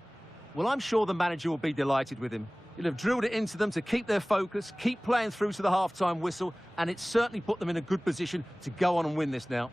Well, I'm sure the manager will be delighted with him. He'll have drilled it into them to keep their focus, keep playing through to the half-time whistle, and it's certainly put them in a good position to go on and win this now.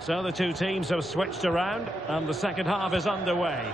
So the two teams have switched around, and the second half is underway.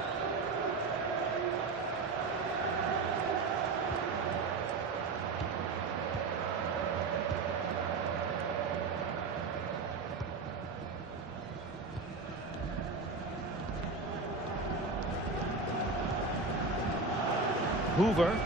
Hoover.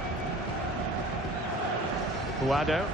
Puado.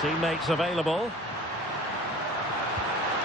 Teammates available.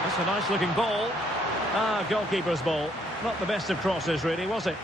That's a nice-looking ball. Goalkeeper's ball. Not the best of crosses, really, was it?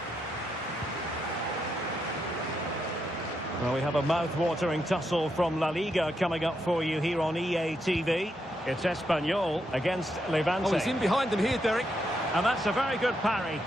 Well, we have a mouth-watering tussle from La Liga coming up for you here on EA TV. It's Espanyol against Levante. Oh, he's in behind them here, Derek. And that's a very good parry.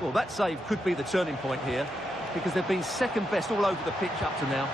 Well, that save could be the turning point here, because they've been second best all over the pitch up to now.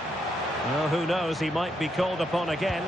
Well, who knows, he might be called upon again.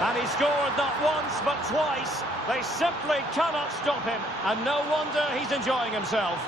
And he scored not once, but twice. They simply cannot stop him, and no wonder he's enjoying himself.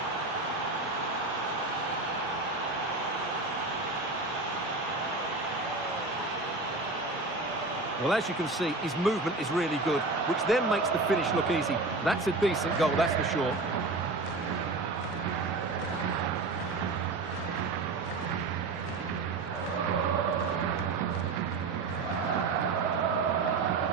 Well, as you can see, his movement is really good, which then makes the finish look easy. That's a decent goal, that's for sure.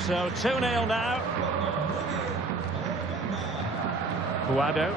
So 2-0 now. Puado.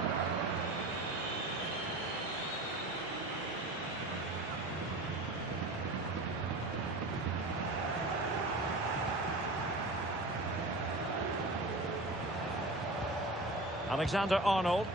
Alexander-Arnold.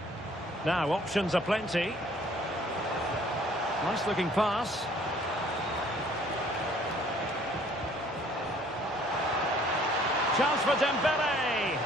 Now options are plenty. Nice looking pass. Chance for Dembele.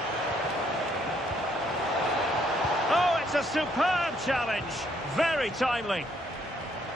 Oh, it's a superb challenge. Very timely.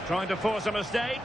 Trying to force a mistake.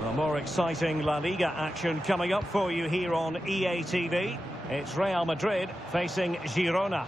Well, more exciting La Liga action coming up for you here on EA TV. It's Real Madrid facing Girona.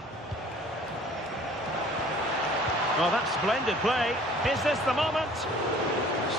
Oh, that's splendid play. Is this the moment?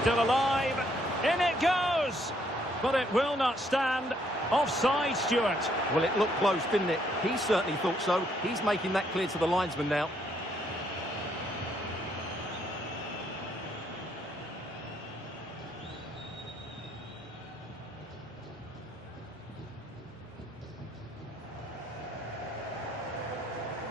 Still alive. In it goes. But it will not stand. Offside, Stuart. Well, it looked close, didn't it? He certainly thought so. He's making that clear to the linesman now.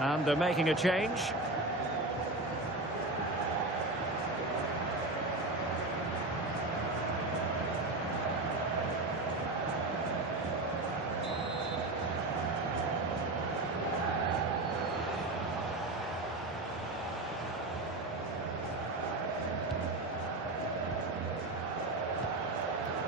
And they're making a change.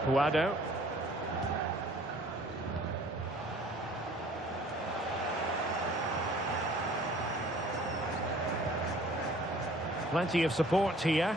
Puado. Plenty of support here.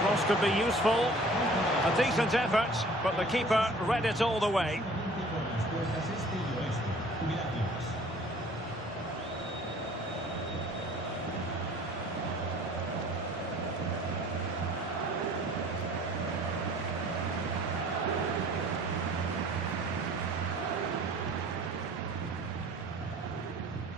Cross could be useful. A decent effort, but the keeper read it all the way.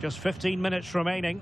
Just 15 minutes remaining.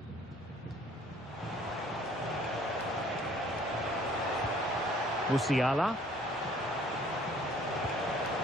Musiala.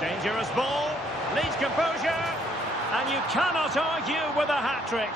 Dangerous ball. Needs composure. And you cannot argue with a hat-trick.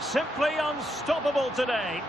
Simply unstoppable today.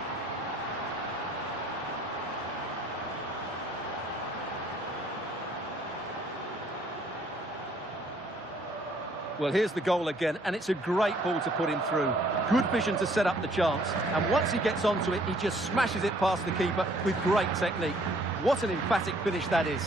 Well, here's the goal again, and it's a great ball to put him through. Good vision to set up the chance, and once he gets onto it, he just smashes it past the keeper with great technique. What an emphatic finish that is.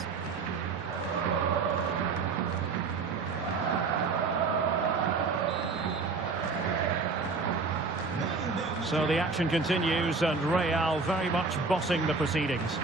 So the action continues, and Real very much bossing the proceedings.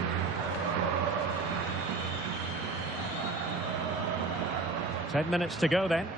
Ten minutes to go then.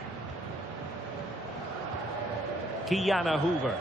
Kiana Hoover.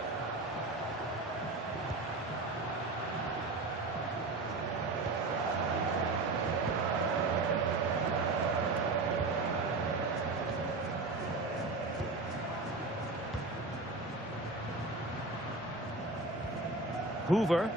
Hoover.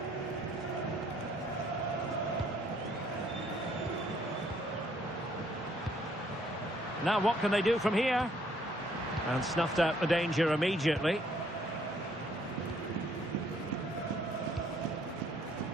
Now what can they do from here? And snuffed out the danger immediately.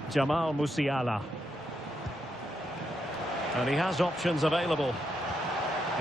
Jamal Musiala. And he has options available.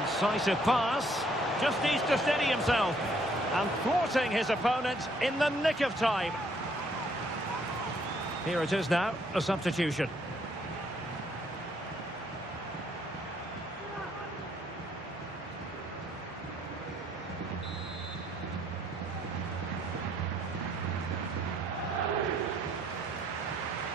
Incisive pass. Just needs to steady himself. And thwarting his opponent in the nick of time. Here it is now, a substitution.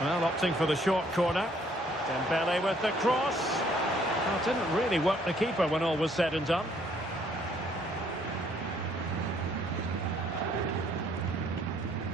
Well, opting for the short corner. Dembele with the cross. Well, it didn't really work the keeper when all was said and done.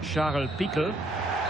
Charles Piqué.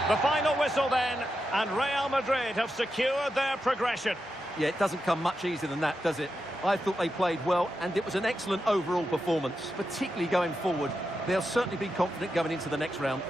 The final whistle then, and Real Madrid have secured their progression. Yeah, it doesn't come much easier than that, does it? I thought they played well, and it was an excellent overall performance, particularly going forward. They'll certainly be confident going into the next round.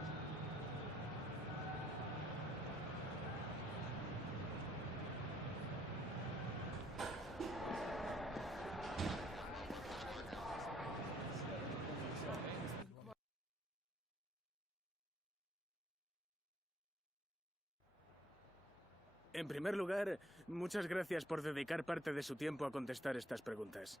En primer lugar, muchas gracias por dedicar parte de su tiempo a contestar estas preguntas.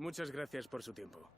Muchas gracias por su tiempo.